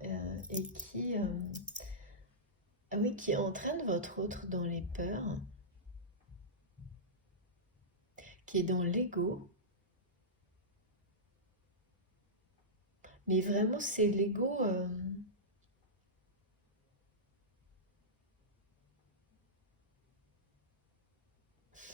et qui entraîne votre autre dans les peurs, qui est dans l'ego. Mais vraiment, c'est l'ego.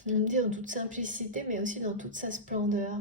On me dit en toute simplicité, mais aussi dans toute sa splendeur.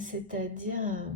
C'est-à-dire,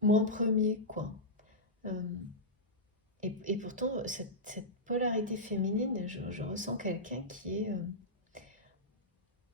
moi en premier, quoi. Euh, et pourtant, cette polarité féminine, je ressens quelqu'un qui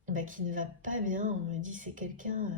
ne va pas bien. On me dit c'est quelqu'un.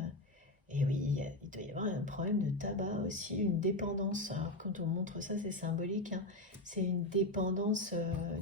Et oui, il doit y avoir un problème de tabac aussi, une dépendance. Alors, quand on montre ça, c'est symbolique, hein. C'est une dépendance,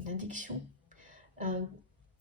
d'addiction. Euh,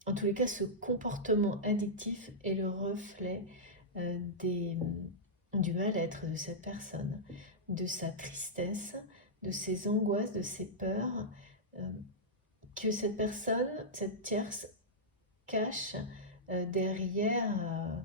En tous les cas, ce comportement addictif est le reflet du mal-être de cette personne, de sa tristesse, de ses angoisses, de ses peurs, euh, que cette personne, cette tierce, cache derrière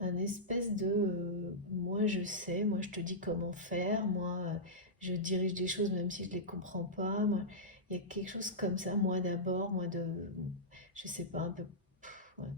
un espèce de moi je sais, moi je te dis comment faire, moi je dirige des choses même si je les comprends pas, moi il y a quelque chose comme ça, moi d'abord, moi de je sais pas un peu ouais.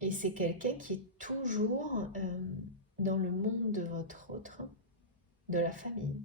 Et c'est quelqu'un qui est toujours dans le monde de votre autre, de la famille.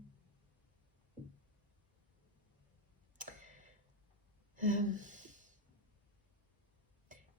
Euh,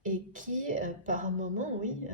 et qui, par moment, oui,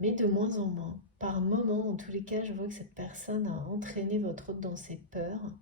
mais de moins en moins. Par moment, en tous les cas, je vois que cette personne a entraîné votre autre dans ses peurs,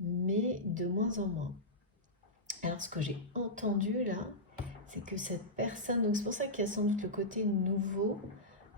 mais de moins en moins. Alors, ce que j'ai entendu là, c'est que cette personne, donc c'est pour ça qu'il y a sans doute le côté nouveau,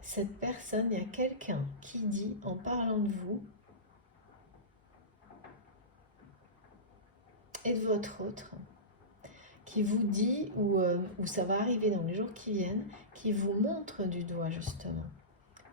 cette personne, il y a quelqu'un qui dit, en parlant de vous et de votre autre, qui vous dit, ou ça va arriver dans les jours qui viennent, qui vous montre du doigt justement.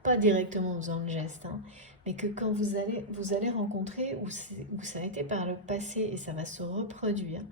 Pas directement en faisant le geste, hein, mais que quand vous allez rencontrer, ou ça a été par le passé et ça va se reproduire,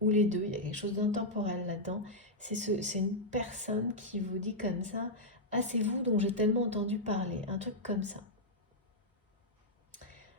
ou les deux, il y a quelque chose d'intemporel là-dedans, c'est une personne qui vous dit comme ça, ah c'est vous dont j'ai tellement entendu parler, un truc comme ça.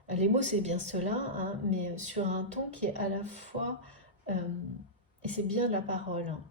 Les mots c'est bien cela, hein, mais sur un ton qui est à la fois, euh, et c'est bien de la parole, hein.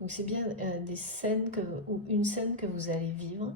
Donc c'est bien des scènes ou une scène que vous allez vivre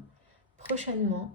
prochainement,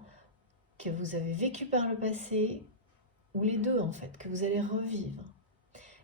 que vous avez vécu par le passé, ou les deux en fait, que vous allez revivre.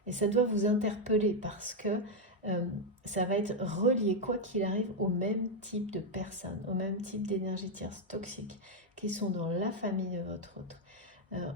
Et ça doit vous interpeller parce que euh, ça va être relié, quoi qu'il arrive, au même type de personnes, au même type d'énergie tierce toxique qui sont dans la famille de votre autre.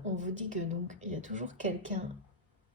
On vous dit que donc il y a toujours quelqu'un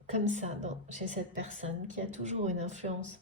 comme ça chez cette personne qui a toujours une influence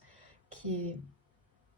qui est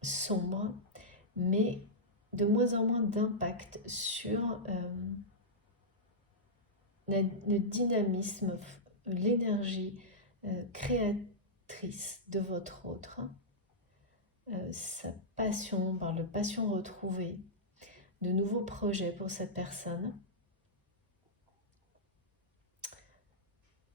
sombre, mais de moins en moins d'impact sur le dynamisme, l'énergie créatrice de votre autre, sa passion, par le passion retrouvée, de nouveaux projets pour cette personne.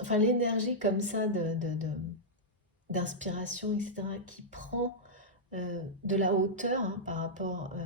Enfin, l'énergie comme ça d'inspiration, etc., qui prend de la hauteur hein, par rapport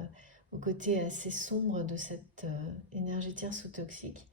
au côté assez sombre de cette énergie tierce ou toxique,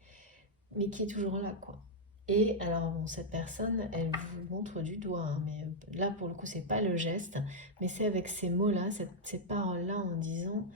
mais qui est toujours là, quoi. Et alors, bon, cette personne, elle vous montre du doigt, hein, mais là, pour le coup, c'est pas le geste, mais c'est avec ces mots-là, ces paroles-là, en disant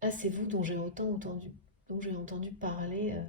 ah, c'est vous dont j'ai entendu parler,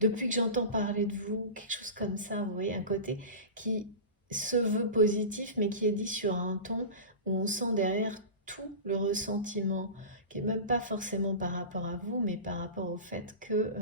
depuis que j'entends parler de vous, quelque chose comme ça, vous voyez, un côté qui se veut positif, mais qui est dit sur un ton où on sent derrière tout le ressentiment, qui est même pas forcément par rapport à vous, mais par rapport au fait que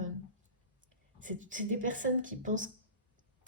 c'est des personnes qui pensent,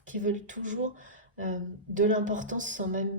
qui veulent toujours de l'importance sans même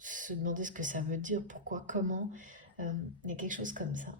se demander ce que ça veut dire, pourquoi, comment. Il y a quelque chose comme ça.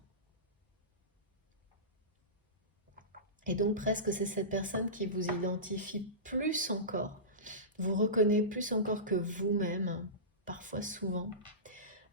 Et donc presque c'est cette personne qui vous identifie plus encore, vous reconnaît plus encore que vous-même, parfois souvent.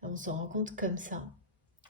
On s'en rend compte comme ça,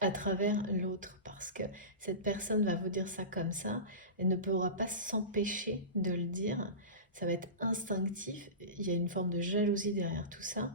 à travers l'autre, parce que cette personne va vous dire ça comme ça, elle ne pourra pas s'empêcher de le dire, ça va être instinctif, il y a une forme de jalousie derrière tout ça,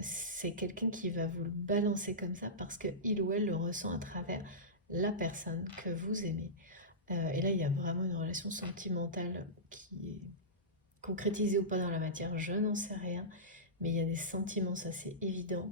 c'est quelqu'un qui va vous le balancer comme ça parce qu'il ou elle le ressent à travers la personne que vous aimez. Et là, il y a vraiment une relation sentimentale qui est concrétisée ou pas dans la matière, je n'en sais rien, mais il y a des sentiments, ça c'est évident.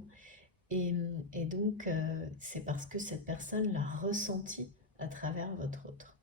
Et donc, c'est parce que cette personne l'a ressenti à travers votre autre.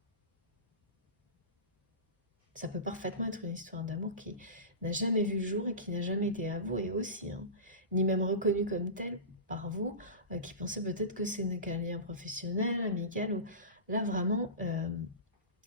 Ça peut parfaitement être une histoire d'amour qui n'a jamais vu le jour et qui n'a jamais été avouée aussi, hein, ni même reconnue comme telle par vous, qui pensez peut-être que c'est qu'un lien professionnel, amical, ou là vraiment,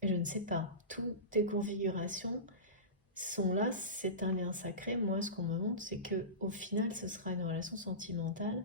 je ne sais pas, toutes tes configurations sont là, c'est un lien sacré. Moi, ce qu'on me montre, c'est que au final, ce sera une relation sentimentale.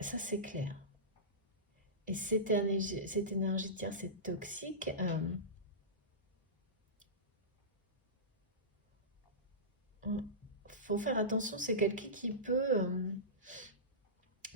Ça, c'est clair. Et cette énergie tierce, c'est toxique. Faut faire attention, c'est quelqu'un qui peut.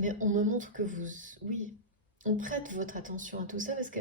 Mais on me montre que vous. Oui, on prête votre attention à tout ça parce que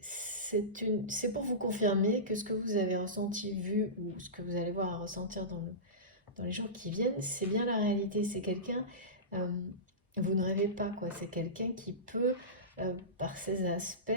c'est pour vous confirmer que ce que vous avez ressenti, vu, ou ce que vous allez voir à ressentir dans les jours qui viennent, c'est bien la réalité. C'est quelqu'un, vous ne rêvez pas, quoi. C'est quelqu'un qui peut, par ses aspects,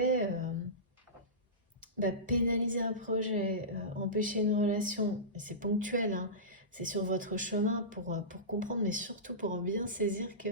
pénaliser un projet, empêcher une relation. C'est ponctuel, hein. C'est sur votre chemin pour comprendre, mais surtout pour bien saisir que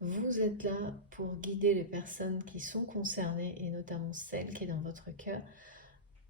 vous êtes là pour guider les personnes qui sont concernées, et notamment celle qui est dans votre cœur,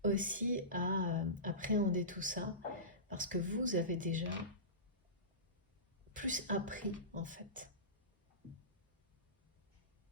aussi à appréhender tout ça, parce que vous avez déjà plus appris en fait.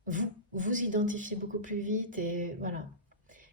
Vous identifiez beaucoup plus vite et voilà.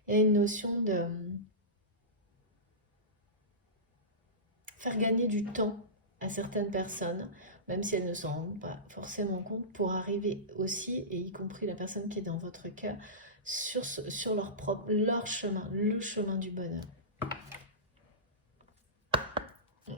Il y a une notion de faire gagner du temps à certaines personnes, même si elles ne s'en rendent pas forcément compte, pour arriver aussi, et y compris la personne qui est dans votre cœur, sur leur chemin, le chemin du bonheur.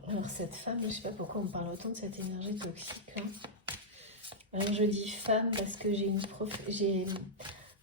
Alors cette femme, je ne sais pas pourquoi on parle autant de cette énergie toxique là. Alors je dis femme parce que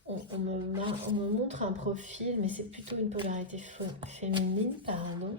on me montre un profil, mais c'est plutôt une polarité féminine, pardon.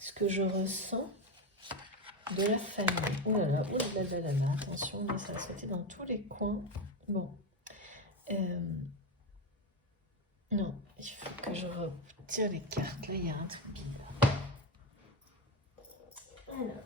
Ce que je ressens de la famille. Oh là là, oh là là là là, attention, ça va sauter dans tous les coins. Bon. Non, il faut que je retire les cartes. Là, il y a un truc qui va. Alors.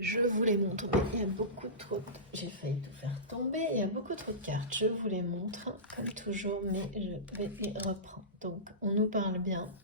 Je vous les montre, mais il y a beaucoup trop de... J'ai failli tout faire tomber, il y a beaucoup trop de cartes. Je vous les montre, comme toujours, mais je vais les reprendre. Donc, on nous parle bien,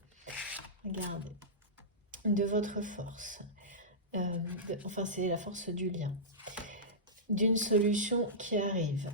regardez, de votre force. Enfin, c'est la force du lien. D'une solution qui arrive.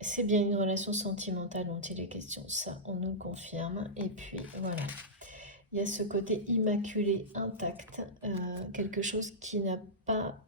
C'est bien une relation sentimentale dont il est question, ça, on nous le confirme. Et puis, voilà. Il y a ce côté immaculé, intact, quelque chose qui n'a pas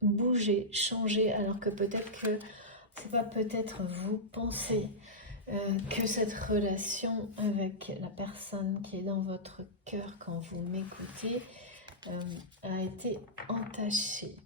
bougé, changé, alors que peut-être que, c'est pas peut-être, vous pensez que cette relation avec la personne qui est dans votre cœur quand vous m'écoutez a été entachée.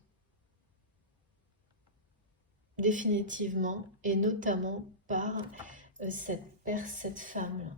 Définitivement, et notamment par cette femme-là.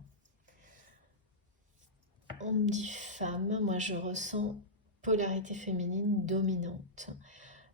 On me dit femme, moi je ressens polarité féminine dominante.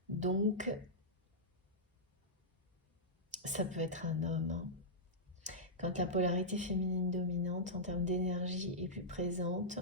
Donc, ça peut être un homme. Hein. Quand la polarité féminine dominante en termes d'énergie est plus présente,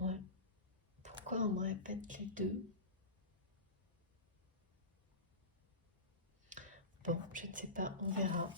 ouais. Pourquoi on me répète les deux? Bon, je ne sais pas, on verra.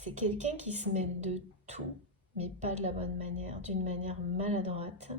C'est quelqu'un qui se mêle de tout, mais pas de la bonne manière, d'une manière maladroite,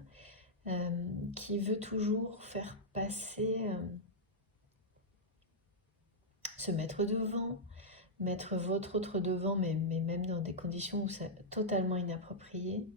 qui veut toujours faire passer, se mettre devant, mettre votre autre devant, mais même dans des conditions où c'est totalement inapproprié,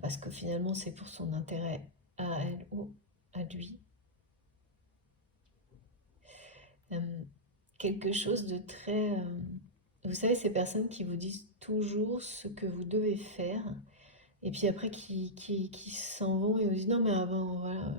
parce que finalement c'est pour son intérêt à elle ou à lui. Quelque chose de très... vous savez, ces personnes qui vous disent toujours ce que vous devez faire, et puis après qui s'en vont et vous disent non mais avant, voilà,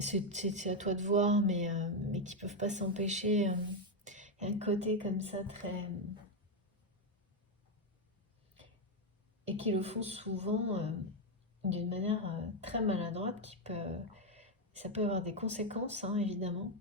c'est à toi de voir, mais qui peuvent pas s'empêcher. Il y a un côté comme ça très... et qui le font souvent d'une manière très maladroite, ça peut avoir des conséquences, hein, évidemment,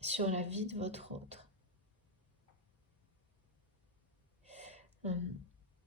sur la vie de votre autre.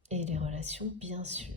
Et les relations, bien sûr.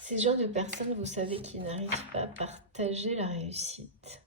Ces genres de personnes, vous savez, qui n'arrivent pas à partager la réussite,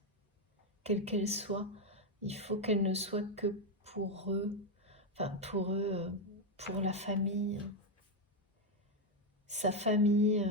quelle qu'elle soit, il faut qu'elle ne soit que pour eux, enfin pour eux, pour la famille, sa famille.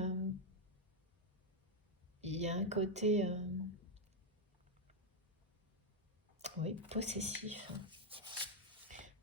Il y a un côté, oui, possessif.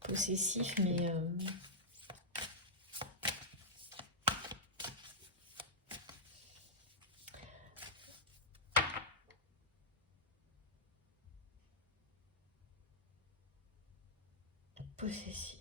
Possessif, mais... possessif,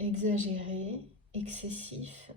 exagéré, excessif.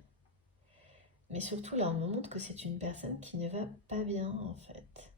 Mais surtout, là, on me montre que c'est une personne qui ne va pas bien, en fait.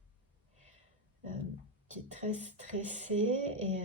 Qui est très stressée et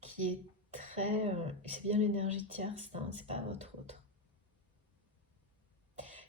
qui est très... c'est bien l'énergie tierce, hein, c'est pas votre autre.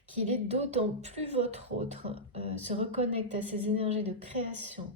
Qu'il est d'autant plus votre autre, se reconnecte à ces énergies de création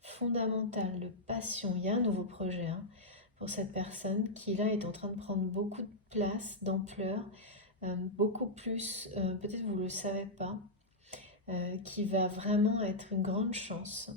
fondamentale, de passion. Il y a un nouveau projet hein, pour cette personne qui là est en train de prendre beaucoup de place, d'ampleur, beaucoup plus, peut-être vous ne le savez pas, qui va vraiment être une grande chance,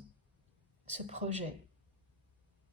ce projet,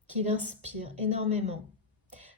qui l'inspire énormément.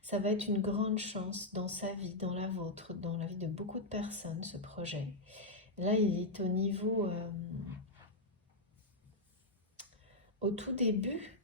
Ça va être une grande chance dans sa vie, dans la vôtre, dans la vie de beaucoup de personnes, ce projet. Là, il est au niveau, au tout début,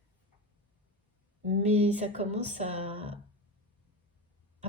mais ça commence à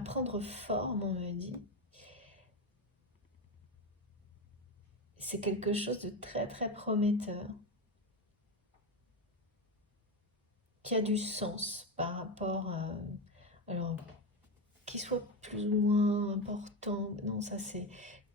prendre forme, on me dit. C'est quelque chose de très très prometteur, qui a du sens par rapport à... Alors, qu'il soit plus ou moins important, non, ça c'est...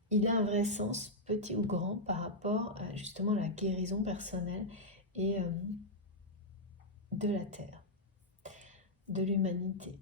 Il a un vrai sens, petit ou grand, par rapport à justement la guérison personnelle et de la Terre, de l'humanité.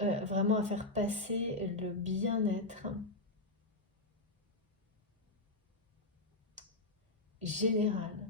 Vraiment à faire passer le bien-être général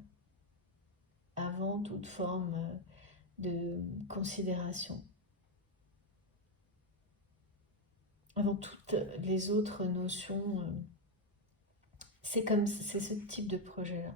avant toute forme de considération, avant toutes les autres notions. C'est ce type de projet-là.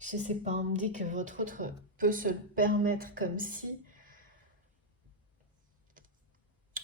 Je sais pas, on me dit que votre autre peut se le permettre comme si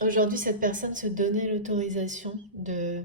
aujourd'hui cette personne se donnait l'autorisation de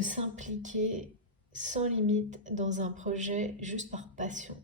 s'impliquer sans limite dans un projet juste par passion.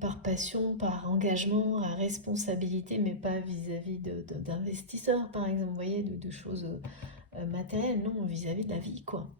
Par passion, par engagement, à responsabilité, mais pas vis-à-vis d'investisseurs, par exemple, vous voyez, de choses matérielles, non, vis-à-vis de la vie, quoi.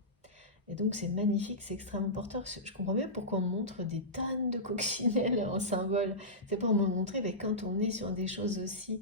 Et donc c'est magnifique, c'est extrêmement porteur. Je comprends bien pourquoi on montre des tonnes de coccinelles en symbole. C'est pour me montrer que quand on est sur des choses aussi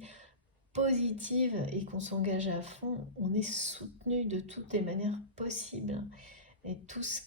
positives et qu'on s'engage à fond, on est soutenu de toutes les manières possibles. Et tout ce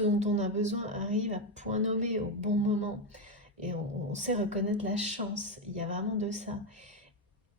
dont on a besoin arrive à point nommé au bon moment. Et on sait reconnaître la chance. Il y a vraiment de ça.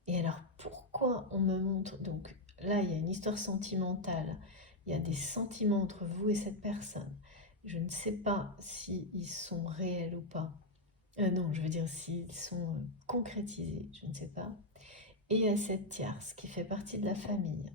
Et alors pourquoi on me montre... Donc là, il y a une histoire sentimentale. Il y a des sentiments entre vous et cette personne. Je ne sais pas s'ils sont réels ou pas. Non, je veux dire s'ils sont concrétisés, je ne sais pas. Et il y a cette tierce qui fait partie de la famille.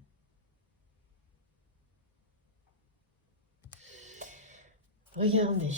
Regardez,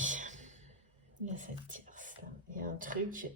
il y a cette tierce là. Il y a un truc...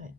ouais.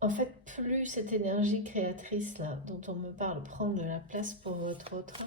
En fait, plus cette énergie créatrice là dont on me parle prend de la place pour votre autre,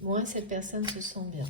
moins cette personne se sent bien.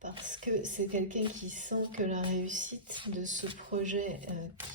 Parce que c'est quelqu'un qui sent que la réussite de ce projet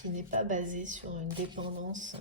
qui n'est pas basé sur une dépendance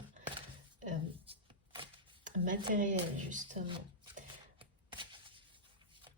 matérielle justement,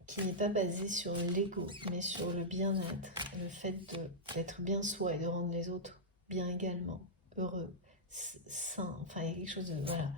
qui n'est pas basé sur l'ego, mais sur le bien-être, le fait d'être bien soi et de rendre les autres bien également, heureux, sains, enfin il y a quelque chose de... Voilà.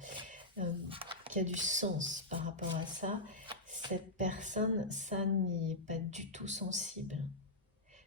Qui a du sens par rapport à ça, cette personne, ça n'y est pas du tout sensible.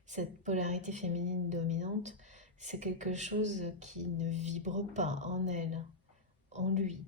Cette polarité féminine dominante, c'est quelque chose qui ne vibre pas en elle, en lui.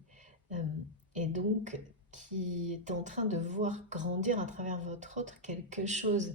Et donc, qui est en train de voir grandir à travers votre autre quelque chose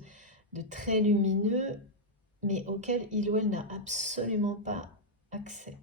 de très lumineux, mais auquel il ou elle n'a absolument pas accès.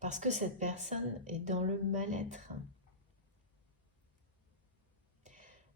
Parce que cette personne est dans le mal-être.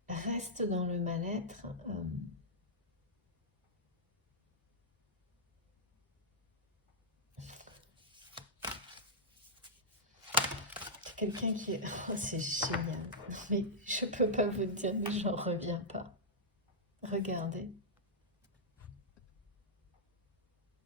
Reste dans le mal-être. quelqu'un qui est... Oh, c'est génial. Non, mais je peux pas vous dire, mais j'en reviens pas. Regardez.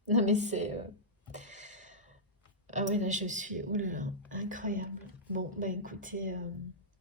Non, mais c'est... Ah ouais, là, je suis... Oh là là, incroyable. Bon, bah écoutez,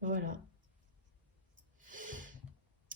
voilà.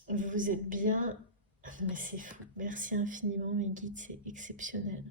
Vous êtes bien. Mais c'est fou. Merci infiniment, mes guides, c'est exceptionnel.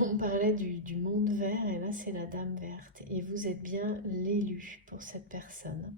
On parlait du monde vert et là c'est la dame verte. Et vous êtes bien l'élu pour cette personne.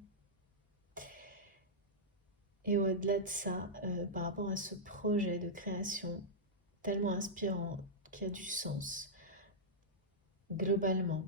Et au-delà de ça, par rapport à ce projet de création tellement inspirant, qui a du sens, globalement,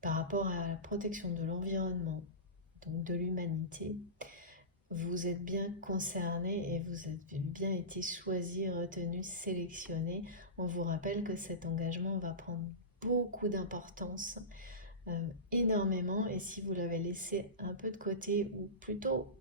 par rapport à la protection de l'environnement, donc de l'humanité, vous êtes bien concerné et vous avez bien été choisi, retenu, sélectionné. On vous rappelle que cet engagement va prendre beaucoup d'importance, énormément, et si vous l'avez laissé un peu de côté, ou plutôt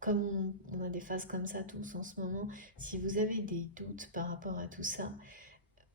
comme on a des phases comme ça tous en ce moment, si vous avez des doutes par rapport à tout ça,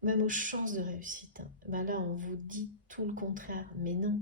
même aux chances de réussite, ben là on vous dit tout le contraire, mais non.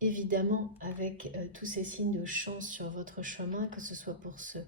Évidemment, avec tous ces signes de chance sur votre chemin, que ce soit pour ce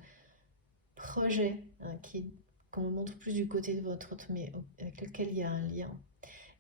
projet qu'on me montre plus du côté de votre autre, mais avec lequel il y a un lien,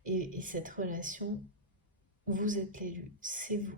et cette relation, vous êtes l'élu, c'est vous.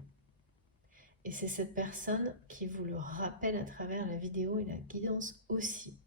Et c'est cette personne qui vous le rappelle à travers la vidéo et la guidance aussi,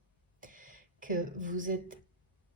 que vous êtes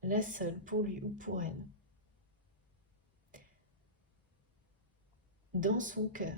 la seule pour lui ou pour elle, dans son cœur,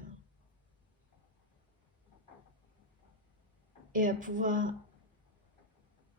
et à pouvoir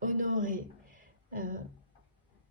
honorer euh,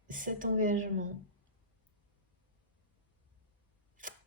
cet engagement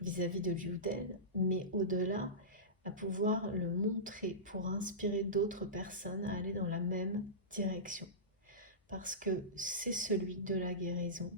vis-à-vis de lui ou d'elle, mais au-delà, à pouvoir le montrer pour inspirer d'autres personnes à aller dans la même direction. Parce que c'est celui de la guérison.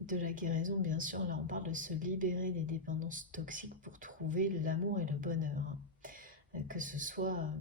De la guérison, bien sûr, là on parle de se libérer des dépendances toxiques pour trouver l'amour et le bonheur. Que ce soit,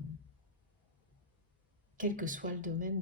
quel que soit le domaine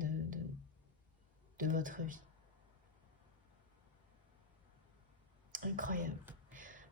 de votre vie. Incroyable.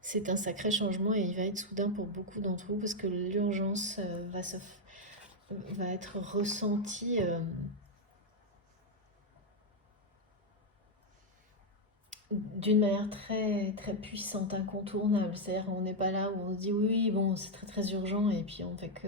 C'est un sacré changement et il va être soudain pour beaucoup d'entre vous parce que l'urgence va être ressentie d'une manière très, très puissante, incontournable. C'est-à-dire qu'on n'est pas là où on se dit oui, oui, bon, c'est très très urgent et puis on fait que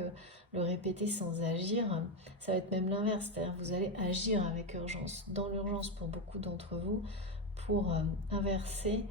le répéter sans agir. Ça va être même l'inverse, c'est-à-dire que vous allez agir avec urgence, dans l'urgence pour beaucoup d'entre vous, pour inverser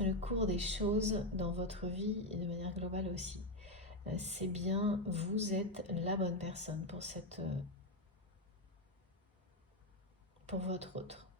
le cours des choses dans votre vie et de manière globale aussi. C'est bien, vous êtes la bonne personne pour votre autre.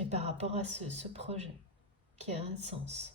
Et par rapport à ce projet qui a un sens.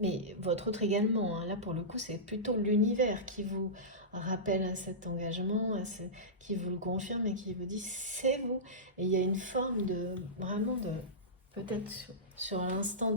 Mais votre autre également, hein. Là pour le coup c'est plutôt l'univers qui vous rappelle à cet engagement, qui vous le confirme et qui vous dit c'est vous. Et il y a une forme de, vraiment de, peut-être sur l'instant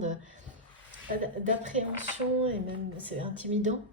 d'appréhension et même c'est intimidant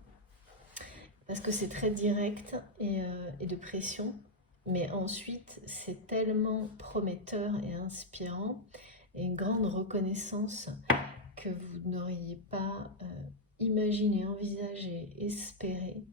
parce que c'est très direct et de pression. Mais ensuite c'est tellement prometteur et inspirant et une grande reconnaissance que vous n'auriez pas imaginé, envisagé, espéré,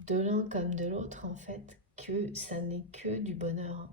de l'un comme de l'autre en fait, que ça n'est que du bonheur.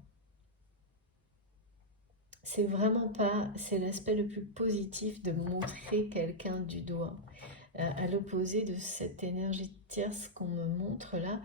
C'est vraiment pas, c'est l'aspect le plus positif de montrer quelqu'un du doigt, à l'opposé de cette énergie tierce qu'on me montre là,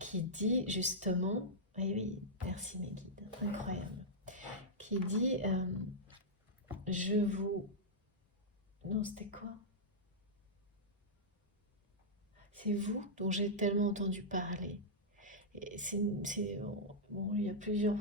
qui dit justement, oui oui, merci mes guides, incroyable, qui dit, je vous, non c'était quoi? C'est vous dont j'ai tellement entendu parler. Et bon, il y a plusieurs...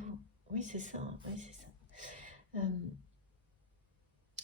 Oui, c'est ça. Oui, c'est ça.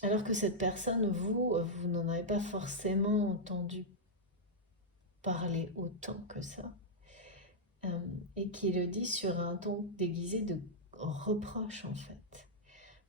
Alors que cette personne, vous n'en avez pas forcément entendu parler autant que ça. Et qui le dit sur un ton déguisé de reproche, en fait.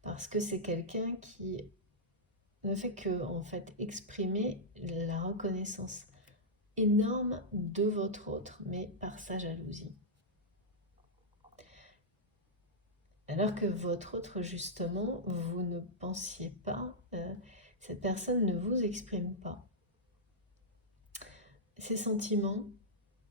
Parce que c'est quelqu'un qui ne fait que, en fait, exprimer la reconnaissance énorme de votre autre, mais par sa jalousie. Alors que votre autre, justement, vous ne pensiez pas, cette personne ne vous exprime pas ses sentiments,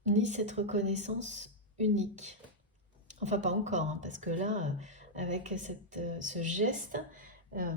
ni cette reconnaissance unique. Enfin, pas encore, hein, parce que là, avec ce geste, euh,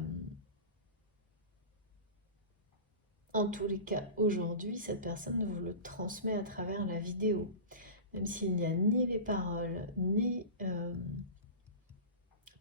en tous les cas, aujourd'hui, cette personne vous le transmet à travers la vidéo. Même s'il n'y a ni les paroles, ni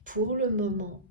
pour le moment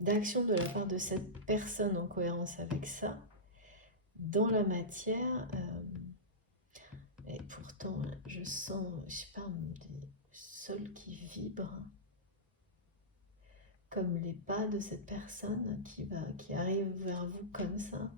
d'action de la part de cette personne en cohérence avec ça, dans la matière, et pourtant je sens, je sais pas, des sols qui vibrent, comme les pas de cette personne qui arrive vers vous comme ça.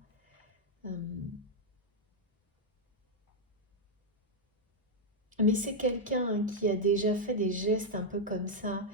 Mais c'est quelqu'un qui a déjà fait des gestes un peu comme ça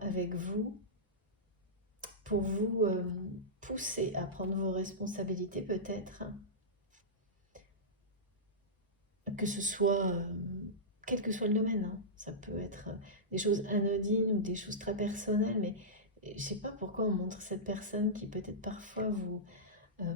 avec vous, pour vous pousser à prendre vos responsabilités peut-être, que ce soit, quel que soit le domaine, hein. Ça peut être des choses anodines ou des choses très personnelles, mais je sais pas pourquoi on montre cette personne qui peut-être parfois vous... euh,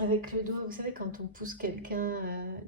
avec le doigt, vous savez, quand on pousse quelqu'un,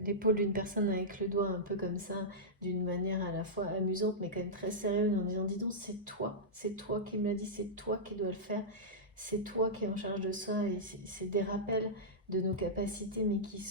l'épaule d'une personne avec le doigt un peu comme ça, d'une manière à la fois amusante mais quand même très sérieuse, en disant, dis donc, c'est toi qui me l'as dit, c'est toi qui dois le faire, c'est toi qui es en charge de ça, et c'est des rappels de nos capacités, mais qui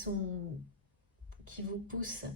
vous poussent,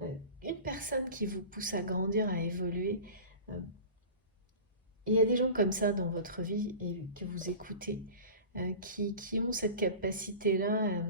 euh, une personne qui vous pousse à grandir, à évoluer. Euh, et il y a des gens comme ça dans votre vie et que vous écoutez, qui ont cette capacité-là,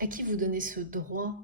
à qui vous donnez ce droit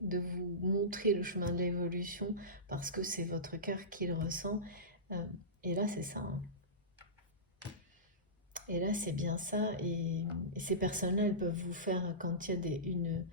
de vous montrer le chemin de l'évolution parce que c'est votre cœur qui le ressent. Euh, et là, c'est ça, hein. Et là, c'est bien ça. Et ces personnes-là, elles peuvent vous faire, quand il y a une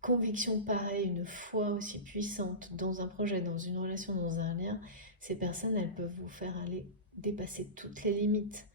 conviction pareille, une foi aussi puissante dans un projet, dans une relation, dans un lien, ces personnes, elles peuvent vous faire aller dépasser toutes les limites.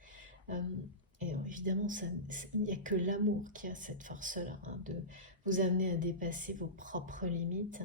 Euh, et évidemment, il n'y a que l'amour qui a cette force-là, hein, de vous amener à dépasser vos propres limites,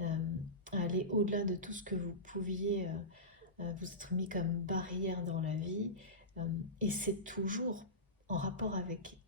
euh, à aller au-delà de tout ce que vous pouviez vous être mis comme barrière dans la vie. Euh, et c'est toujours en rapport avec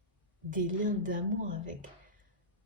des liens d'amour avec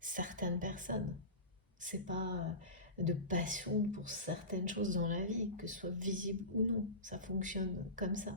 certaines personnes. C'est pas de passion pour certaines choses dans la vie, que ce soit visible ou non. Ça fonctionne comme ça.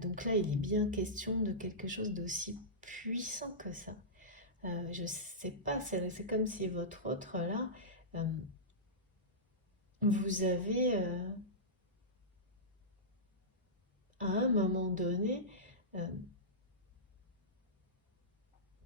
Donc là, il est bien question de quelque chose d'aussi puissant que ça. Je sais pas, c'est comme si votre autre là, euh, vous avez à un moment donné, euh,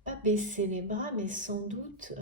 pas baissé les bras, mais sans doute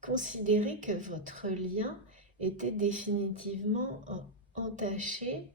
considéré que votre lien était définitivement entaché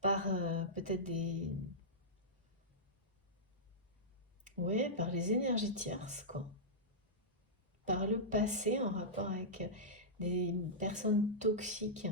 par peut-être ouais, par les énergies tierces, quoi. Par le passé en rapport avec des personnes toxiques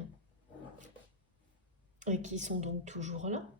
et qui sont donc toujours là.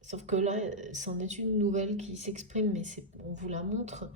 Sauf que là, c'en est une nouvelle qui s'exprime, mais on vous la montre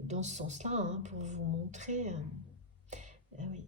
dans ce sens-là, hein, pour vous montrer. Ah oui,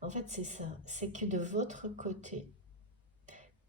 en fait, c'est ça. C'est que de votre côté,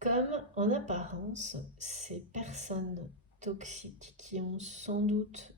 comme en apparence, ces personnes toxiques qui ont sans doute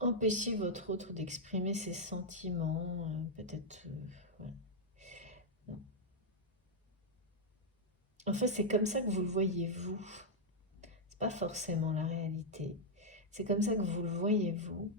empêché votre autre d'exprimer ses sentiments, peut-être. Ouais. En fait, c'est comme ça que vous le voyez vous. C'est pas forcément la réalité. C'est comme ça que vous le voyez vous.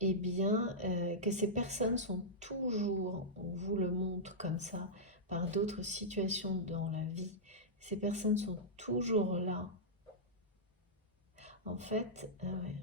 Eh bien, que ces personnes sont toujours, on vous le montre comme ça, par d'autres situations dans la vie, ces personnes sont toujours là. En fait, ouais.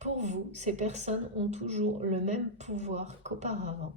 Pour vous, ces personnes ont toujours le même pouvoir qu'auparavant.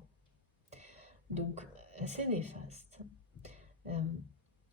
Donc, c'est néfaste. Euh,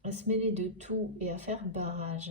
à se mêler de tout et à faire barrage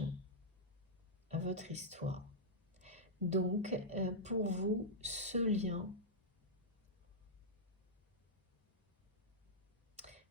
à votre histoire. Donc, pour vous, ce lien,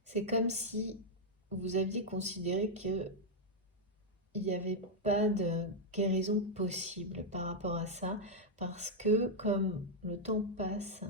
c'est comme si vous aviez considéré que il n'y avait pas de guérison possible par rapport à ça, parce que comme le temps passe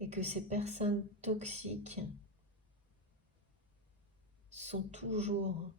et que ces personnes toxiques sont toujours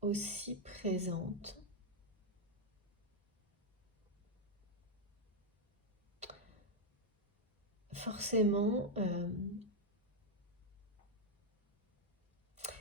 aussi présentes, forcément,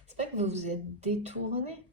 c'est pas que vous vous êtes détourné,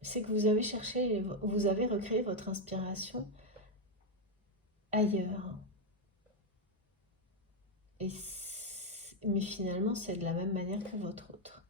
c'est que vous avez cherché, vous avez recréé votre inspiration ailleurs. Mais finalement, c'est de la même manière que votre autre.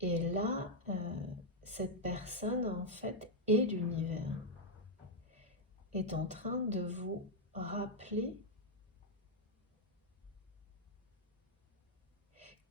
Et là, cette personne, en fait, et l'univers, est en train de vous rappeler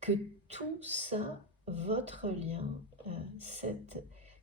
que tout ça, votre lien,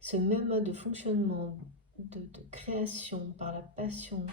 ce même mode de fonctionnement, de création par la passion,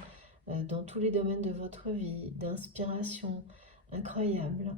dans tous les domaines de votre vie, d'inspiration incroyable,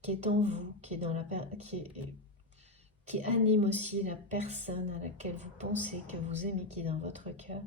qui est en vous, qui est dans qui anime aussi la personne à laquelle vous pensez, que vous aimez, qui est dans votre cœur,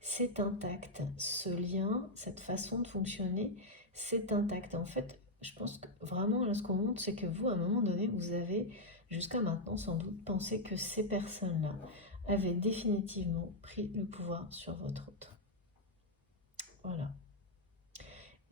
c'est intact. Ce lien, cette façon de fonctionner, c'est intact. En fait, je pense que vraiment, là, ce qu'on montre, c'est que vous, à un moment donné, vous avez, jusqu'à maintenant, sans doute, pensé que ces personnes-là avaient définitivement pris le pouvoir sur votre autre. Voilà.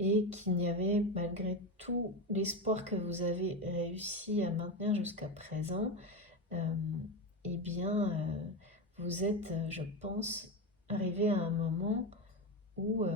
Et qu'il n'y avait, malgré tout l'espoir que vous avez réussi à maintenir jusqu'à présent, euh, eh bien, vous êtes, je pense, arrivé à un moment où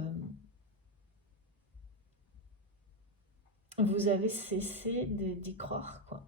vous avez cessé d'y croire, quoi.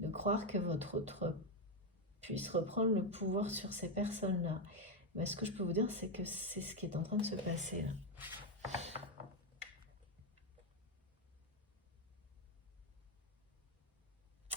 De croire que votre autre puisse reprendre le pouvoir sur ces personnes-là. Mais ce que je peux vous dire, c'est que c'est ce qui est en train de se passer là.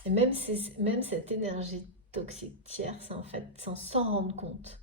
Et même cette énergie toxique tierce, en fait, sans s'en rendre compte,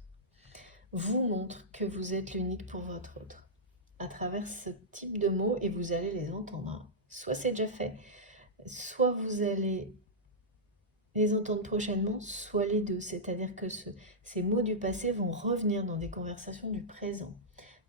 vous montre que vous êtes l'unique pour votre autre à travers ce type de mots, et vous allez les entendre. Soit c'est déjà fait, soit vous allez les entendre prochainement, soit les deux. C'est-à-dire que ces mots du passé vont revenir dans des conversations du présent,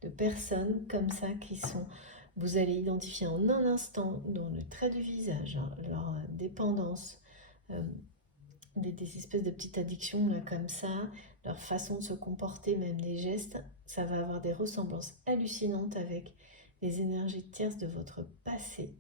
de personnes comme ça qui sont... Vous allez identifier en un instant, dans le trait du visage, hein, leur dépendance, euh, des espèces de petites addictions là, comme ça, leur façon de se comporter, même des gestes, ça va avoir des ressemblances hallucinantes avec les énergies tierces de votre passé.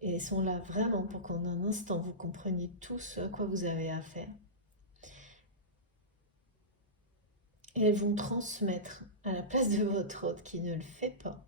Et elles sont là vraiment pour qu'en un instant vous compreniez tout ce à quoi vous avez affaire. Et elles vont transmettre à la place de votre autre qui ne le fait pas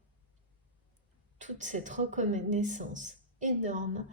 toute cette reconnaissance énorme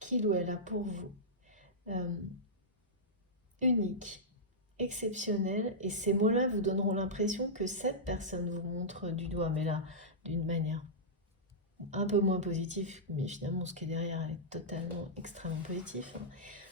qu'il ou elle a pour vous. Euh, Unique, exceptionnel, et ces mots-là vous donneront l'impression que cette personne vous montre du doigt, mais là, d'une manière un peu moins positive, mais finalement ce qui est derrière est totalement extrêmement positif, hein,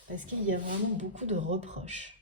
parce qu'il y a vraiment beaucoup de reproches.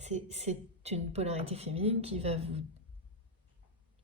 C'est une polarité féminine qui va vous...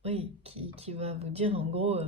Oui, qui va vous dire en gros,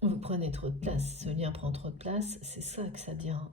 vous prenez trop de place, ce lien prend trop de place, c'est ça que ça dira.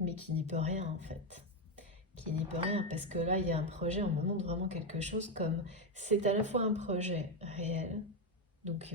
Mais qui n'y peut rien en fait. Qui n'y peut rien, parce que là, il y a un projet, on me montre vraiment quelque chose comme... C'est à la fois un projet réel, donc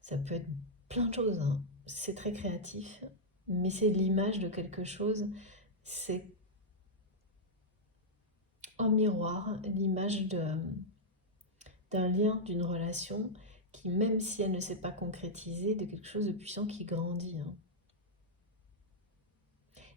ça peut être plein de choses, hein. C'est très créatif, mais c'est l'image de quelque chose, c'est en miroir l'image d'un lien, d'une relation qui, même si elle ne s'est pas concrétisée, de quelque chose de puissant qui grandit, hein,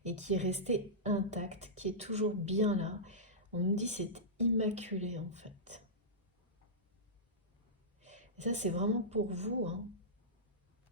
et qui est resté intact, qui est toujours bien là. On me dit c'est immaculé en fait. Et ça c'est vraiment pour vous, hein,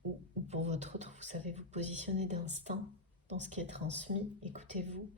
ou pour votre autre, vous savez vous positionner d'instinct dans ce qui est transmis, écoutez-vous.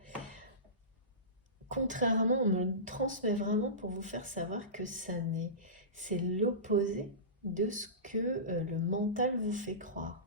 Contrairement, on me le transmet vraiment pour vous faire savoir que ça n'est, c'est l'opposé de ce que le mental vous fait croire.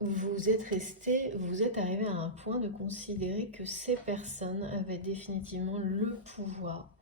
Vous êtes arrivé à un point de considérer que ces personnes avaient définitivement le pouvoir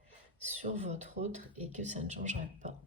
sur votre autre et que ça ne changerait pas.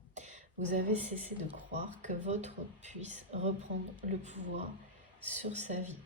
Vous avez cessé de croire que votre autre puisse reprendre le pouvoir sur sa vie.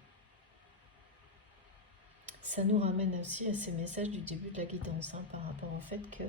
Ça nous ramène aussi à ces messages du début de la guidance, par rapport au fait que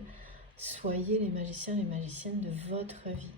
soyez les magiciens, les magiciennes de votre vie.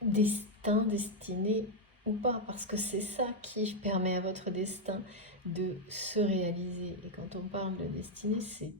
Destin, destinée ou pas, parce que c'est ça qui permet à votre destin de se réaliser. Et quand on parle de destinée, c'est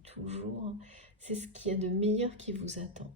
ce qu'il y a de meilleur qui vous attend.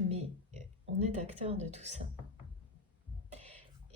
Mais on est acteur de tout ça.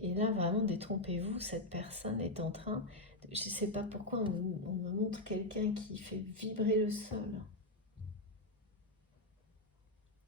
Et là, vraiment, détrompez-vous, cette personne est en train, je ne sais pas pourquoi on me montre quelqu'un qui fait vibrer le sol,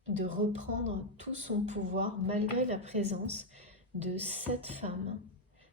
de reprendre tout son pouvoir malgré la présence de cette femme,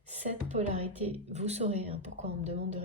cette polarité. Vous saurez pourquoi on me demande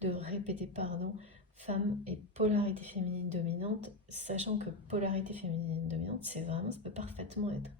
de répéter pardon, femme et polarité féminine dominante, sachant que polarité féminine dominante, ça peut parfaitement être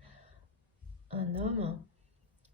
un homme.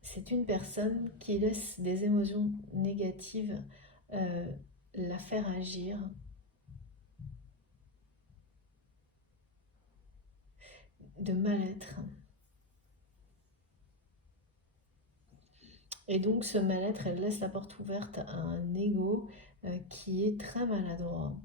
C'est une personne qui laisse des émotions négatives la faire agir. De mal-être. Et donc ce mal-être, elle laisse la porte ouverte à un ego qui est très maladroit.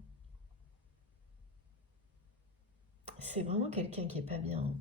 C'est vraiment quelqu'un qui est pas bien.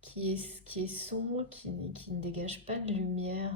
Qui est sombre, qui ne dégage pas de lumière.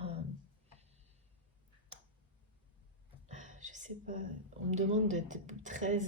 Je sais pas, on me demande d'être très...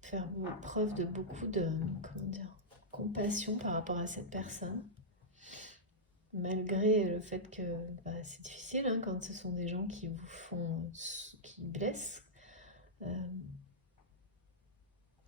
faire preuve de beaucoup de... comment dire, compassion par rapport à cette personne. Malgré le fait que c'est difficile quand ce sont des gens qui vous font... qui blessent.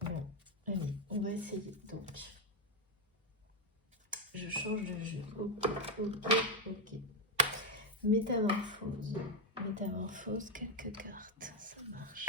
Bon, allez, on va essayer. Donc, je change de jeu. Ok. Métamorphose. Métamorphose, quelques cartes. Ça marche.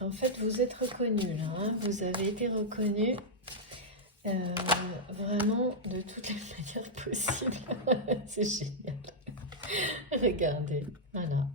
En fait, vous êtes reconnu là. Vous avez été reconnu vraiment de toutes les manières possibles. C'est génial. Regardez, voilà.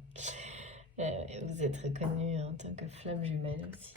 Vous êtes reconnu en tant que flamme jumelle aussi.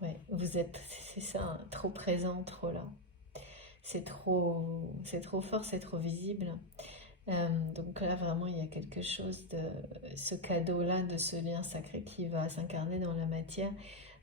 Ouais, vous êtes, c'est ça, trop présent, trop là. C'est trop fort, c'est trop visible. Donc là, vraiment, il y a quelque chose de ce cadeau-là, de ce lien sacré qui va s'incarner dans la matière.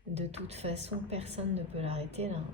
De toute façon, personne ne peut l'arrêter là.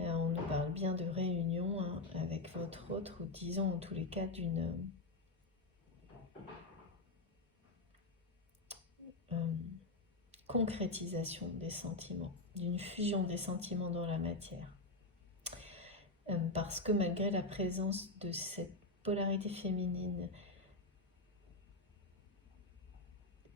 On nous parle bien de réunion avec votre autre, ou disons en tous les cas d'une concrétisation des sentiments, d'une fusion des sentiments dans la matière. Parce que malgré la présence de cette polarité féminine,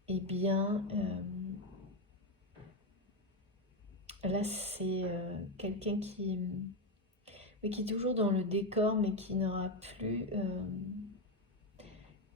eh bien, là c'est quelqu'un qui est toujours dans le décor, mais qui n'aura plus,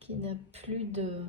qui n'a plus de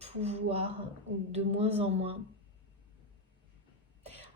pouvoir, ou de moins en moins.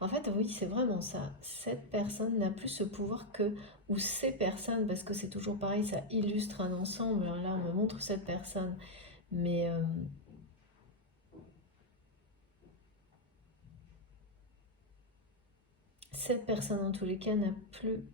En fait, oui, c'est vraiment ça. Cette personne n'a plus ce pouvoir que, ou ces personnes, parce que c'est toujours pareil, ça illustre un ensemble. Alors là, on me montre cette personne, mais cette personne, en tous les cas, n'a plus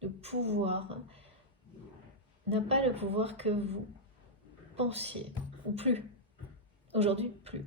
de pouvoir, n'a pas le pouvoir que vous pensiez, ou plus. Aujourd'hui, plus.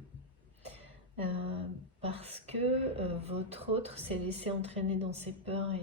Parce que votre autre s'est laissé entraîner dans ses peurs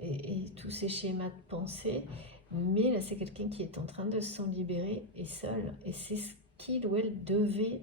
et tous ces schémas de pensée, mais là c'est quelqu'un qui est en train de s'en libérer et seul, et c'est ce qu'il ou elle devait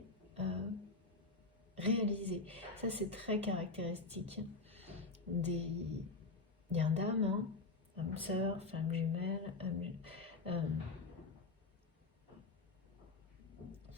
réaliser. Ça c'est très caractéristique des liens d'âme, âme sœur, flamme jumelle,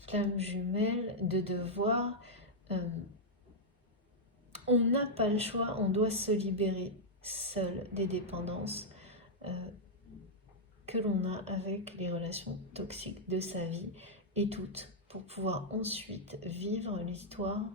flamme jumelle, de devoir... on n'a pas le choix, on doit se libérer seul des dépendances que l'on a avec les relations toxiques de sa vie, et toutes, pour pouvoir ensuite vivre l'histoire,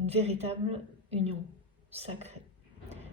une véritable union sacrée.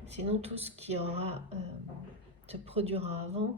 Sinon, tout ce qui se produira avant,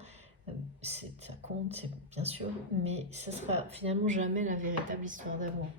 ça compte, c'est bien sûr, mais ce sera finalement jamais la véritable histoire d'amour.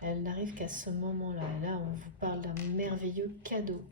Elle n'arrive qu'à ce moment-là. Et là, on vous parle d'un merveilleux cadeau.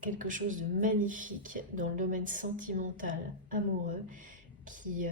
Quelque chose de magnifique dans le domaine sentimental, amoureux, qui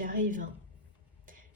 arrive.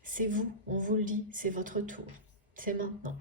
C'est vous, on vous le dit, c'est votre tour. C'est maintenant.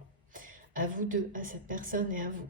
À vous deux, à cette personne et à vous.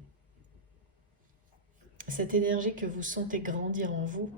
Cette énergie que vous sentez grandir en vous,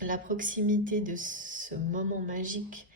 la proximité de ce moment magique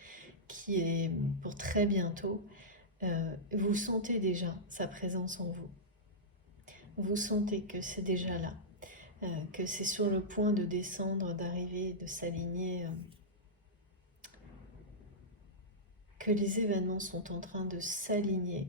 qui est pour très bientôt, vous sentez déjà sa présence en vous. Vous sentez que c'est déjà là, que c'est sur le point de descendre, d'arriver, de s'aligner, que les événements sont en train de s'aligner,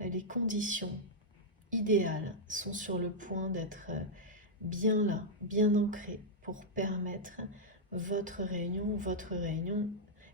les conditions idéales sont sur le point d'être bien là, bien ancrées pour permettre votre réunion,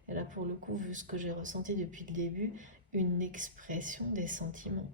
et là pour le coup, vu ce que j'ai ressenti depuis le début, une expression des sentiments.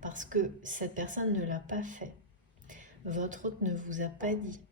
Parce que cette personne ne l'a pas fait. Votre hôte ne vous a pas dit.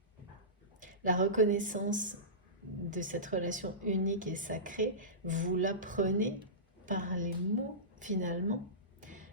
La reconnaissance de cette relation unique et sacrée, vous la prenez par les mots, finalement,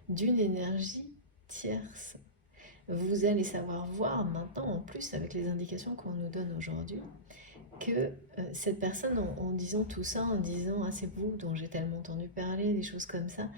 d'une énergie tierce. Vous allez savoir voir maintenant, en plus, avec les indications qu'on nous donne aujourd'hui, que cette personne, en disant tout ça, en disant « Ah, c'est vous dont j'ai tellement entendu parler », des choses comme ça,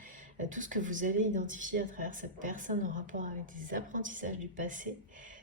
tout ce que vous allez identifier à travers cette personne en rapport avec des apprentissages du passé,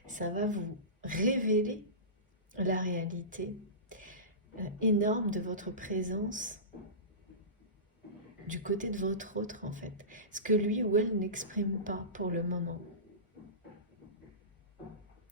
ça va vous révéler la réalité énorme de votre présence du côté de votre autre, en fait. Ce que lui ou elle n'exprime pas pour le moment.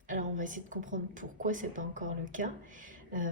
Alors on va essayer de comprendre pourquoi c'est pas encore le cas,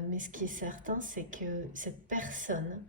mais ce qui est certain, c'est que cette personne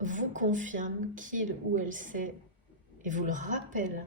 vous confirme qu'il ou elle sait et vous le rappelle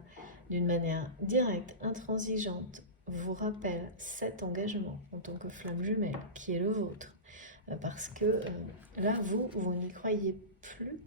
d'une manière directe, intransigeante, vous rappelle cet engagement en tant que flamme jumelle qui est le vôtre. Parce que là, vous n'y croyez plus.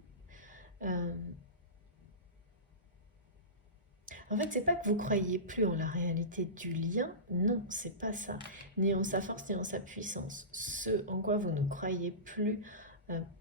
En fait, c'est pas que vous croyez plus en la réalité du lien, non, c'est pas ça, ni en sa force, ni en sa puissance. Ce en quoi vous ne croyez plus,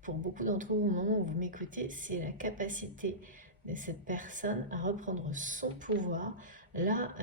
pour beaucoup d'entre vous, au moment où vous m'écoutez, c'est la capacité de cette personne à reprendre son pouvoir. Là,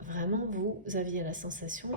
vraiment, vous aviez la sensation,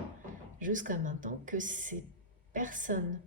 jusqu'à maintenant, que ces personnes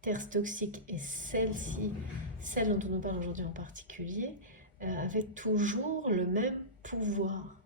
terres toxiques et celle-ci, celle dont on nous parle aujourd'hui en particulier, avaient toujours le même pouvoir.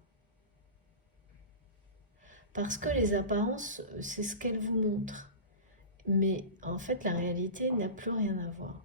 Parce que les apparences, c'est ce qu'elles vous montrent. Mais en fait, la réalité n'a plus rien à voir.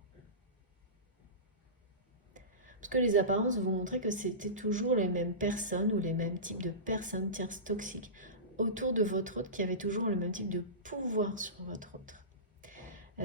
Parce que les apparences vous montraient que c'était toujours les mêmes personnes ou les mêmes types de personnes tierces toxiques autour de votre autre qui avaient toujours le même type de pouvoir sur votre autre.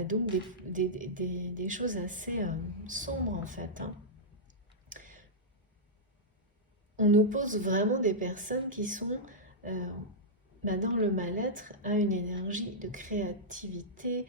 Donc des choses assez sombres en fait. On oppose vraiment des personnes qui sont dans le mal-être à une énergie de créativité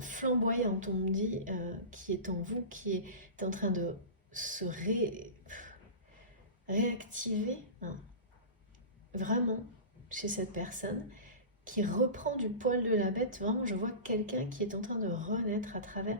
flamboyante, on me dit, qui est en vous, qui est en train de se réactiver vraiment chez cette personne qui reprend du poil de la bête. Vraiment, je vois quelqu'un qui est en train de renaître à travers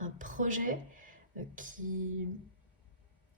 un projet qui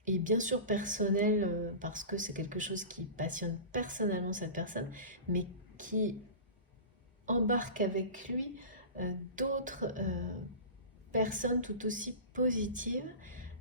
est bien sûr personnel parce que c'est quelque chose qui passionne personnellement cette personne, mais qui embarque avec lui d'autres personnes tout aussi positives.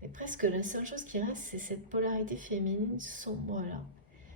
Et presque la seule chose qui reste, c'est cette polarité féminine sombre là.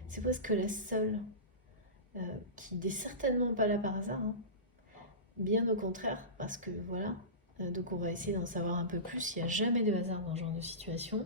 C'est presque la seule qui n'est certainement pas là par hasard. Bien au contraire, parce que voilà. Donc on va essayer d'en savoir un peu plus. Il n'y a jamais de hasard dans ce genre de situation.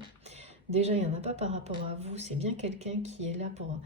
Déjà, il n'y en a pas par rapport à vous. C'est bien quelqu'un qui est là pour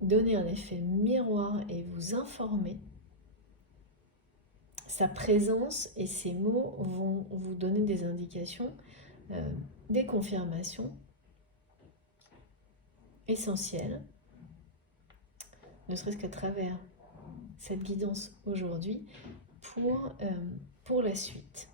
donner un effet miroir et vous informer. Sa présence et ses mots vont vous donner des indications, des confirmations essentielles, ne serait-ce qu'à travers cette guidance aujourd'hui pour la suite.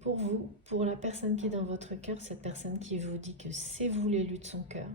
pour vous, pour la personne qui est dans votre cœur, cette personne qui vous dit que c'est vous l'élu de son cœur.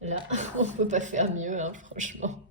Là, on ne peut pas faire mieux, hein, franchement.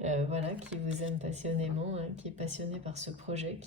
Voilà, qui vous aime passionnément, hein, qui est passionné par ce projet,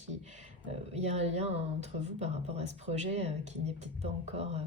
il y a un lien entre vous par rapport à ce projet qui n'est peut-être pas encore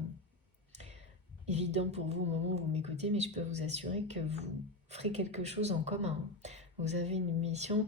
évident pour vous au moment où vous m'écoutez, mais je peux vous assurer que vous ferez quelque chose en commun. Vous avez une mission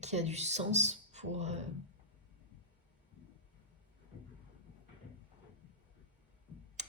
qui a du sens pour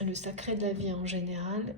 le sacré de la vie en général,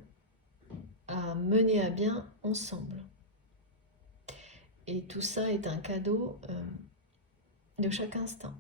à mener à bien ensemble. Et tout ça est un cadeau de chaque instant.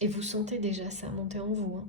Et vous sentez déjà ça monter en vous, hein.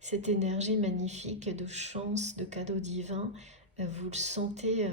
Cette énergie magnifique de chance, de cadeau divin, vous le sentez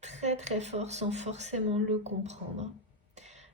très très fort sans forcément le comprendre.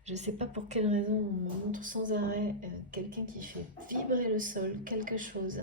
Je ne sais pas pour quelle raison on me montre sans arrêt quelqu'un qui fait vibrer le sol, quelque chose,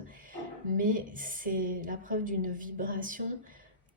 mais c'est la preuve d'une vibration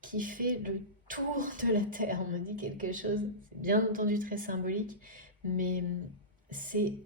qui fait le tour de la Terre. On me dit quelque chose, c'est bien entendu très symbolique, mais c'est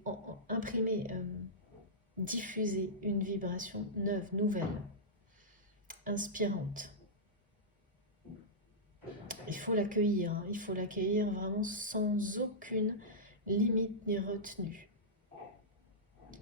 imprimer, diffuser une vibration neuve, nouvelle, inspirante. Il faut l'accueillir, hein. Il faut l'accueillir vraiment sans aucune limite ni retenue.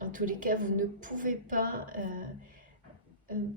En tous les cas, vous ne pouvez pas,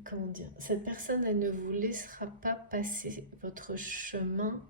comment dire, cette personne, elle ne vous laissera pas passer votre chemin,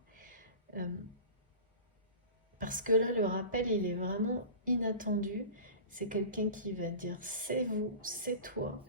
parce que là, le rappel, il est vraiment inattendu. C'est quelqu'un qui va dire c'est vous, c'est toi,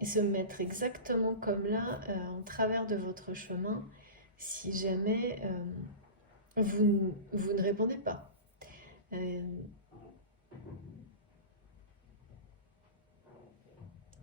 et se mettre exactement comme là, en travers de votre chemin, si jamais vous ne répondez pas.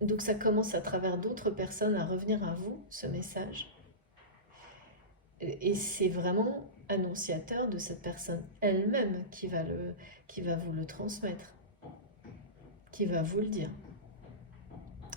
Donc ça commence à travers d'autres personnes à revenir à vous, ce message. Et c'est vraiment annonciateur de cette personne elle-même qui va vous le transmettre, qui va vous le dire.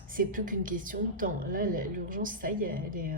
C'est plus qu'une question de temps. Là, l'urgence, ça y est,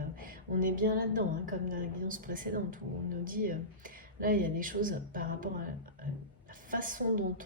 on est bien là-dedans, hein, comme dans la guidance précédente, où on nous dit, là, il y a des choses par rapport à la façon dont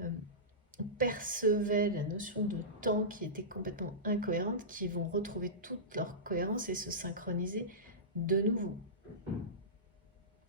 on percevait la notion de temps qui était complètement incohérente, qui vont retrouver toute leur cohérence et se synchroniser de nouveau.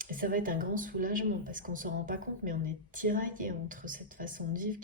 Et ça va être un grand soulagement parce qu'on ne s'en rend pas compte, mais on est tiraillé entre cette façon de vivre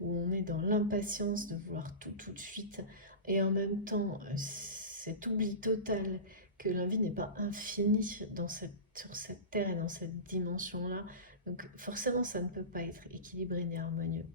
où on est dans l'impatience de vouloir tout de suite et en même temps cet oubli total que la vie n'est pas infinie sur cette terre et dans cette dimension-là. Donc forcément, ça ne peut pas être équilibré ni harmonieux.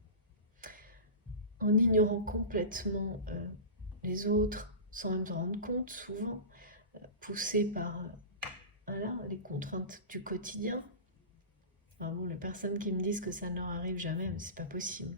En ignorant complètement les autres, sans même se rendre compte, souvent poussé par les contraintes du quotidien. Vraiment, les personnes qui me disent que ça ne leur arrive jamais, mais c'est pas possible.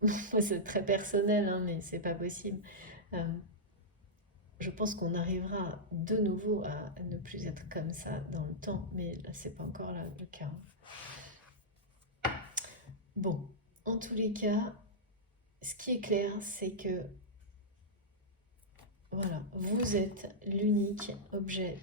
Moi, c'est très personnel, hein, mais c'est pas possible. Je pense qu'on arrivera de nouveau à ne plus être comme ça dans le temps, mais là, c'est pas encore là, le cas. Bon, en tous les cas, ce qui est clair, c'est que voilà, vous êtes l'unique objet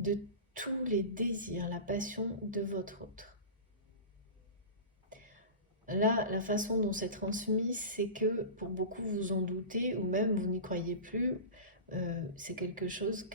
de tous les désirs, la passion de votre autre. Là, la façon dont c'est transmis, c'est que pour beaucoup vous en doutez ou même vous n'y croyez plus. C'est quelque chose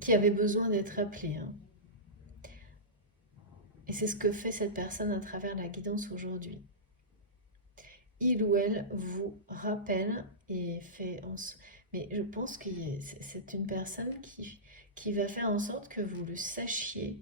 qui avait besoin d'être appelé, hein. Et c'est ce que fait cette personne à travers la guidance aujourd'hui. Il ou elle vous rappelle et fait mais je pense que c'est une personne qui va faire en sorte que vous le sachiez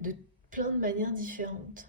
de plein de manières différentes.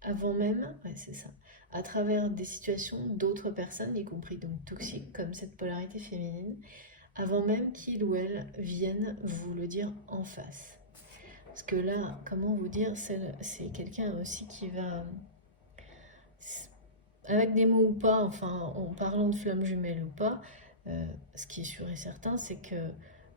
Avant même, ouais, c'est ça, à travers des situations d'autres personnes, y compris donc toxiques, comme cette polarité féminine, avant même qu'il ou elle vienne vous le dire en face. Parce que là, comment vous dire, c'est quelqu'un aussi qui va, avec des mots ou pas, enfin en parlant de flamme jumelle ou pas, ce qui est sûr et certain, c'est que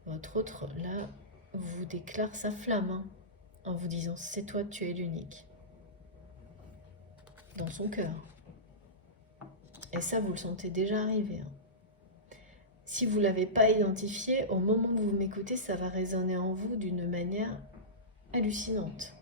votre autre, là, vous déclare sa flamme, hein, en vous disant c'est toi, tu es l'unique. Dans son cœur. Et ça, vous le sentez déjà arriver, hein. Si vous ne l'avez pas identifié, au moment où vous m'écoutez, ça va résonner en vous d'une manière hallucinante.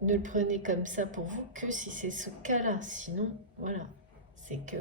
Ne le prenez comme ça pour vous que si c'est ce cas-là. Sinon, voilà, c'est que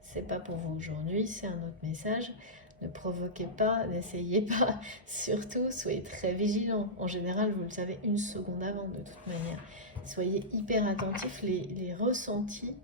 c'est pas pour vous aujourd'hui, c'est un autre message. Ne provoquez pas, n'essayez pas. Surtout, soyez très vigilants. En général, vous le savez une seconde avant, de toute manière. Soyez hyper attentifs. Les ressentis,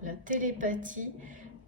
la télépathie,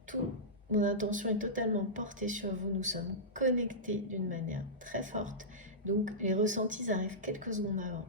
tout. Mon attention est totalement portée sur vous. Nous sommes connectés d'une manière très forte. Donc, les ressentis arrivent quelques secondes avant.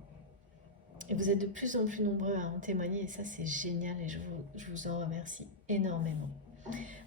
Et vous êtes de plus en plus nombreux à en témoigner et ça c'est génial et je vous en remercie énormément.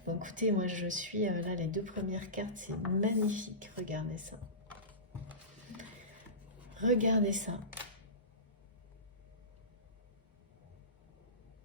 Bon écoutez, moi je suis là, les 2 premières cartes, c'est magnifique, regardez ça. Regardez ça.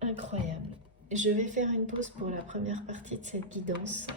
Incroyable. Je vais faire une pause pour la première partie de cette guidance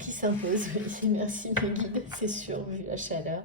qui s'impose, oui, merci mes guides, c'est sûr, vu la chaleur.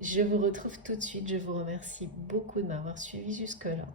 Je vous retrouve tout de suite, je vous remercie beaucoup de m'avoir suivi jusque-là.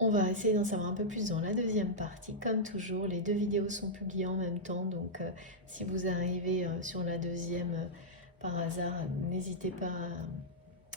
On va essayer d'en savoir un peu plus dans la deuxième partie. Comme toujours, les 2 vidéos sont publiées en même temps, donc si vous arrivez sur la deuxième par hasard, n'hésitez pas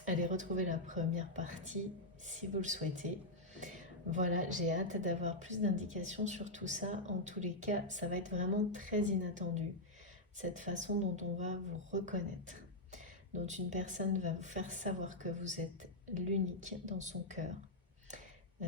à aller retrouver la première partie si vous le souhaitez. Voilà, j'ai hâte d'avoir plus d'indications sur tout ça. En tous les cas, ça va être vraiment très inattendu, cette façon dont on va vous reconnaître, dont une personne va vous faire savoir que vous êtes l'unique dans son cœur.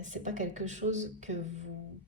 C'est pas quelque chose que vous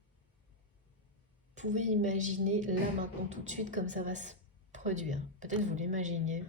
pouvez imaginer là maintenant tout de suite comme ça va se produire. Peut-être vous l'imaginez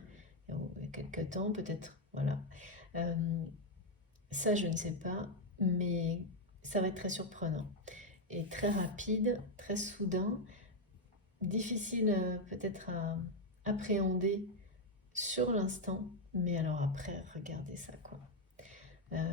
il y a quelques temps, peut-être voilà. Ça je ne sais pas, mais ça va être très surprenant et très rapide, très soudain, difficile peut-être à appréhender sur l'instant, mais alors après regardez ça quoi.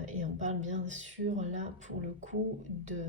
Et on parle bien sûr là pour le coup de...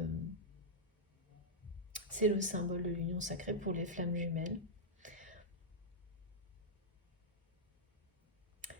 C'est le symbole de l'union sacrée pour les flammes jumelles.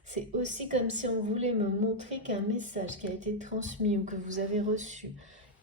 C'est aussi comme si on voulait me montrer qu'un message qui a été transmis ou que vous avez reçu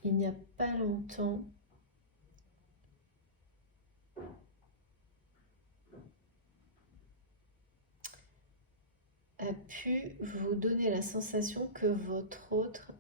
il n'y a pas longtemps a pu vous donner la sensation que votre autre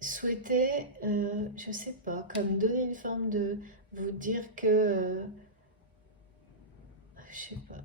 souhaitait, je sais pas, comme donner une forme de vous dire que, je sais pas,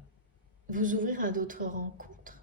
vous ouvrir à d'autres rencontres.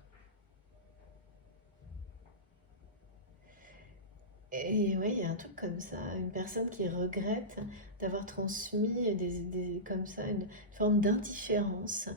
Et oui, il y a un truc comme ça, une personne qui regrette d'avoir transmis comme ça une forme d'indifférence.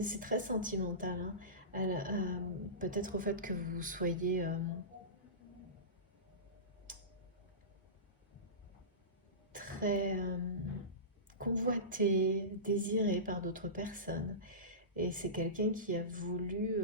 C'est très sentimental, hein. Peut-être au fait que vous soyez très convoité, désiré par d'autres personnes. Et c'est quelqu'un qui a voulu,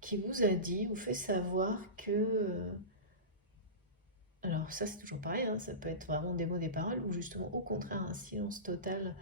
qui vous a dit ou fait savoir que... alors ça c'est toujours pareil, hein, ça peut être vraiment des mots, des paroles, ou justement au contraire un silence total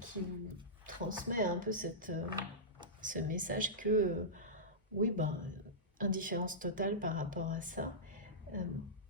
qui vous transmet un peu ce message que, oui, ben, indifférence totale par rapport à ça. Euh,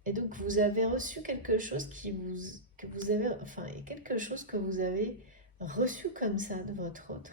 et donc vous avez reçu quelque chose que vous avez, enfin, quelque chose que vous avez reçu comme ça de votre autre.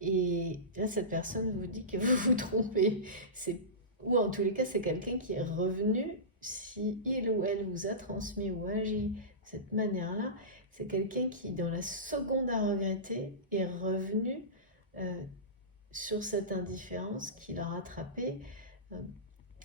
Et là, cette personne vous dit que vous vous trompez. Ou en tous les cas, c'est quelqu'un qui est revenu, si il ou elle vous a transmis ou agi de cette manière-là, c'est quelqu'un qui, dans la seconde à regretter, est revenu sur cette indifférence qu'il a rattrapée, euh,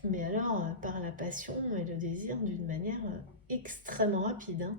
mais alors par la passion et le désir d'une manière extrêmement rapide, hein.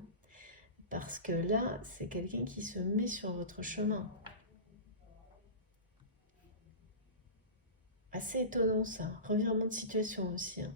Parce que là, c'est quelqu'un qui se met sur votre chemin. Assez étonnant ça, revirement de situation aussi, hein.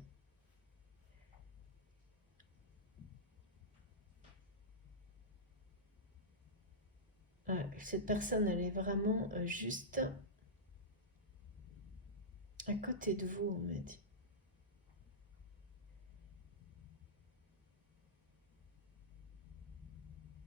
Ouais, cette personne, elle est vraiment juste à côté de vous, on m'a dit.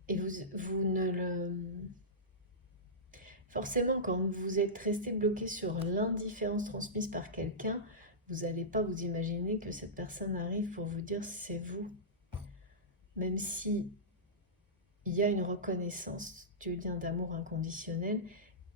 Et vous ne le... Forcément, quand vous êtes resté bloqué sur l'indifférence transmise par quelqu'un, vous n'allez pas vous imaginer que cette personne arrive pour vous dire c'est vous. Même si il y a une reconnaissance du lien d'amour inconditionnel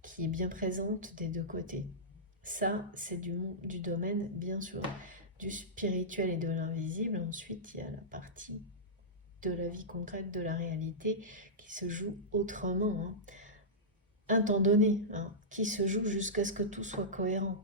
qui est bien présente des deux côtés. Ça, c'est du domaine, bien sûr, du spirituel et de l'invisible. Ensuite, il y a la partie de la vie concrète, de la réalité, qui se joue autrement, hein. Un temps donné, hein, qui se joue jusqu'à ce que tout soit cohérent.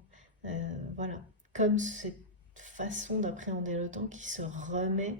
Voilà, comme cette façon d'appréhender le temps qui se remet,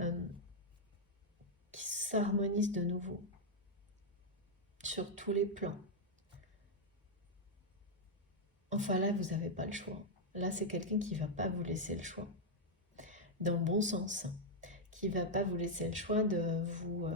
euh, qui s'harmonise de nouveau sur tous les plans. Enfin là, vous n'avez pas le choix. Là, c'est quelqu'un qui ne va pas vous laisser le choix, dans le bon sens, qui ne va pas vous laisser le choix de vous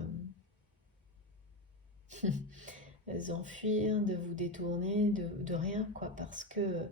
enfuir, de vous détourner, de rien, quoi, parce que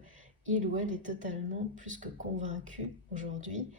il ou elle est totalement plus que convaincu aujourd'hui.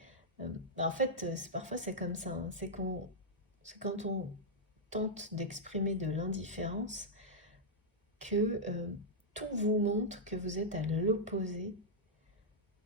En fait, parfois c'est comme ça, hein, c'est quand on tente d'exprimer de l'indifférence que tout vous montre que vous êtes à l'opposé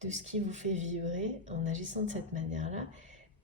de ce qui vous fait vibrer en agissant de cette manière-là,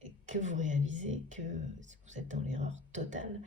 et que vous réalisez que vous êtes dans l'erreur totale.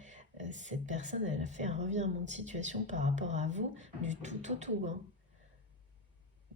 Cette personne, elle a fait un revirement de situation par rapport à vous, du tout au tout, hein.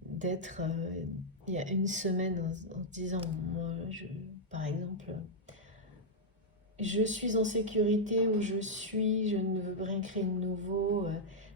D'être, il y a une semaine, en disant, moi, par exemple, je suis en sécurité où je ne veux rien créer de nouveau,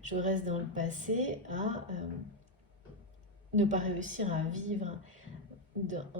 je reste dans le passé, à ne pas réussir à vivre.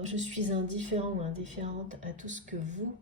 Je suis indifférent ou indifférente à tout ce que vous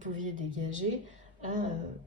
pouviez dégager, à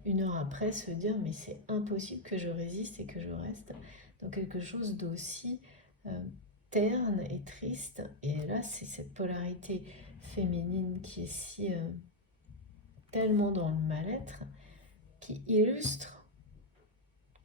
une heure après se dire mais c'est impossible que je résiste et que je reste dans quelque chose d'aussi terne et triste. Et là, c'est cette polarité féminine qui est si tellement dans le mal-être, qui illustre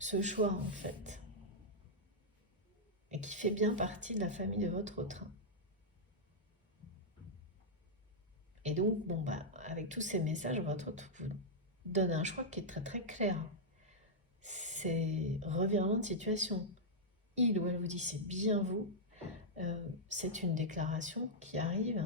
ce choix en fait, et qui fait bien partie de la famille de votre train. Et donc, bon, bah, avec tous ces messages, votre autre vous donne un choix qui est très très clair. C'est revirement de situation. Il ou elle vous dit c'est bien vous. C'est une déclaration qui arrive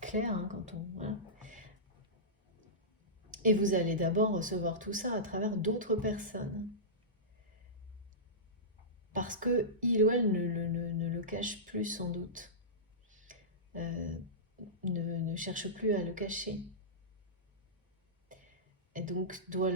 claire, hein, quand on. Voilà. Et vous allez d'abord recevoir tout ça à travers d'autres personnes. Parce que il ou elle ne le cache plus sans doute. Ne cherche plus à le cacher. Et donc doit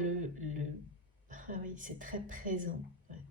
Ah oui, c'est très présent. Ouais.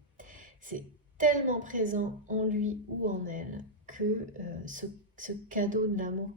C'est tellement présent en lui ou en elle que ce cadeau de l'amour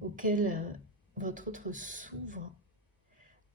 auquel votre autre s'ouvre,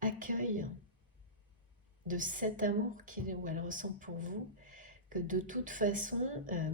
accueille de cet amour qu'il ou elle ressent pour vous, que de toute façon,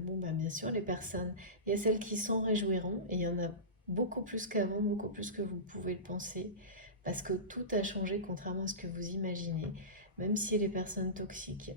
bon bah bien sûr les personnes, il y a celles qui s'en réjouiront et il y en a beaucoup plus qu'avant, beaucoup plus que vous pouvez le penser, parce que tout a changé contrairement à ce que vous imaginez, même si les personnes toxiques,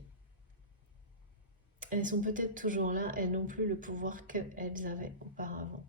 elles sont peut-être toujours là, elles n'ont plus le pouvoir qu'elles avaient auparavant.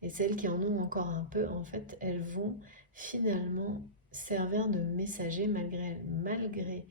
Et celles qui en ont encore un peu, en fait, elles vont finalement servir de messager malgré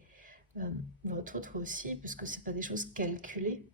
votre autre aussi, parce que c'est pas des choses calculées.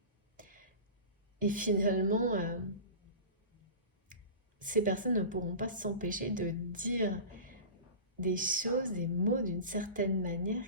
Et finalement, ces personnes ne pourront pas s'empêcher de dire des choses, des mots d'une certaine manière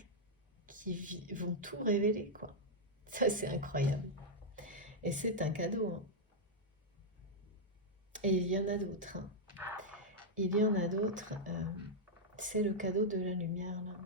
qui vont tout révéler, quoi. Ça, c'est incroyable. Et c'est un cadeau, hein. Et il y en a d'autres, hein. Il y en a d'autres. C'est le cadeau de la lumière, là.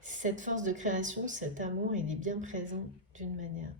Cette force de création, cet amour, il est bien présent d'une manière.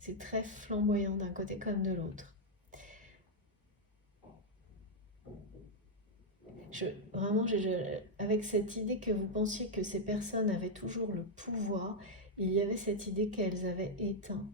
C'est très flamboyant d'un côté comme de l'autre. Vraiment, avec cette idée que vous pensiez que ces personnes avaient toujours le pouvoir, il y avait cette idée qu'elles avaient éteint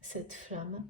cette flamme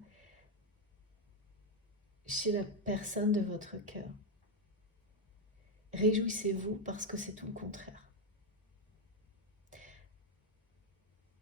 chez la personne de votre cœur. Réjouissez-vous parce que c'est tout le contraire.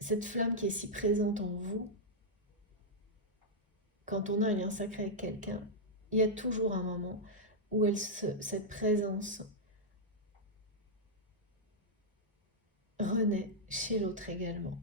Cette flamme qui est si présente en vous, quand on a un lien sacré avec quelqu'un, il y a toujours un moment où cette présence renaît chez l'autre également.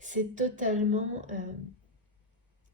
C'est totalement...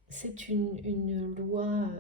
c'est une loi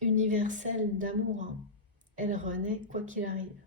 universelle d'amour, hein. Elle renaît quoi qu'il arrive.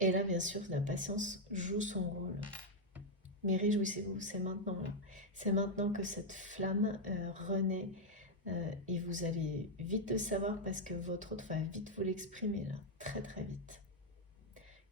Et là, bien sûr, la patience joue son rôle. Mais réjouissez-vous, c'est maintenant là. C'est maintenant que cette flamme renaît et vous allez vite le savoir parce que votre autre va vite vous l'exprimer là, très très vite.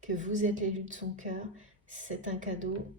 Que vous êtes l'élu de son cœur, c'est un cadeau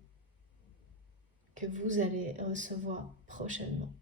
que vous allez recevoir prochainement.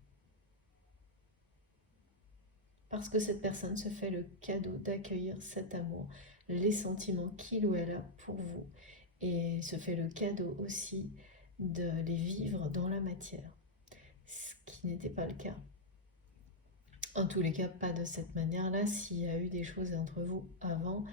Parce que cette personne se fait le cadeau d'accueillir cet amour, les sentiments qu'il ou elle a pour vous, et se fait le cadeau aussi de les vivre dans la matière, ce qui n'était pas le cas. En tous les cas, pas de cette manière-là. S'il y a eu des choses entre vous avant,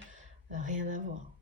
rien à voir.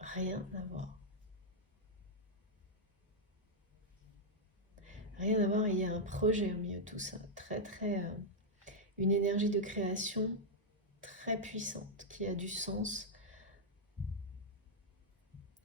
Rien à voir. Rien à voir, il y a un projet au milieu de tout ça. Une énergie de création très puissante, qui a du sens.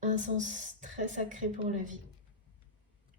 Un sens très sacré pour la vie.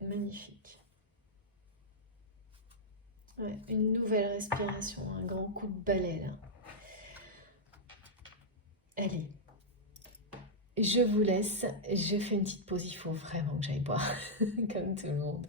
Magnifique. Ouais, une nouvelle respiration, un grand coup de balai là. Allez, je vous laisse, je fais une petite pause, il faut vraiment que j'aille boire, comme tout le monde.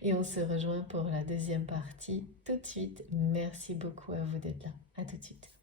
Et on se rejoint pour la deuxième partie tout de suite. Merci beaucoup à vous d'être là. À tout de suite.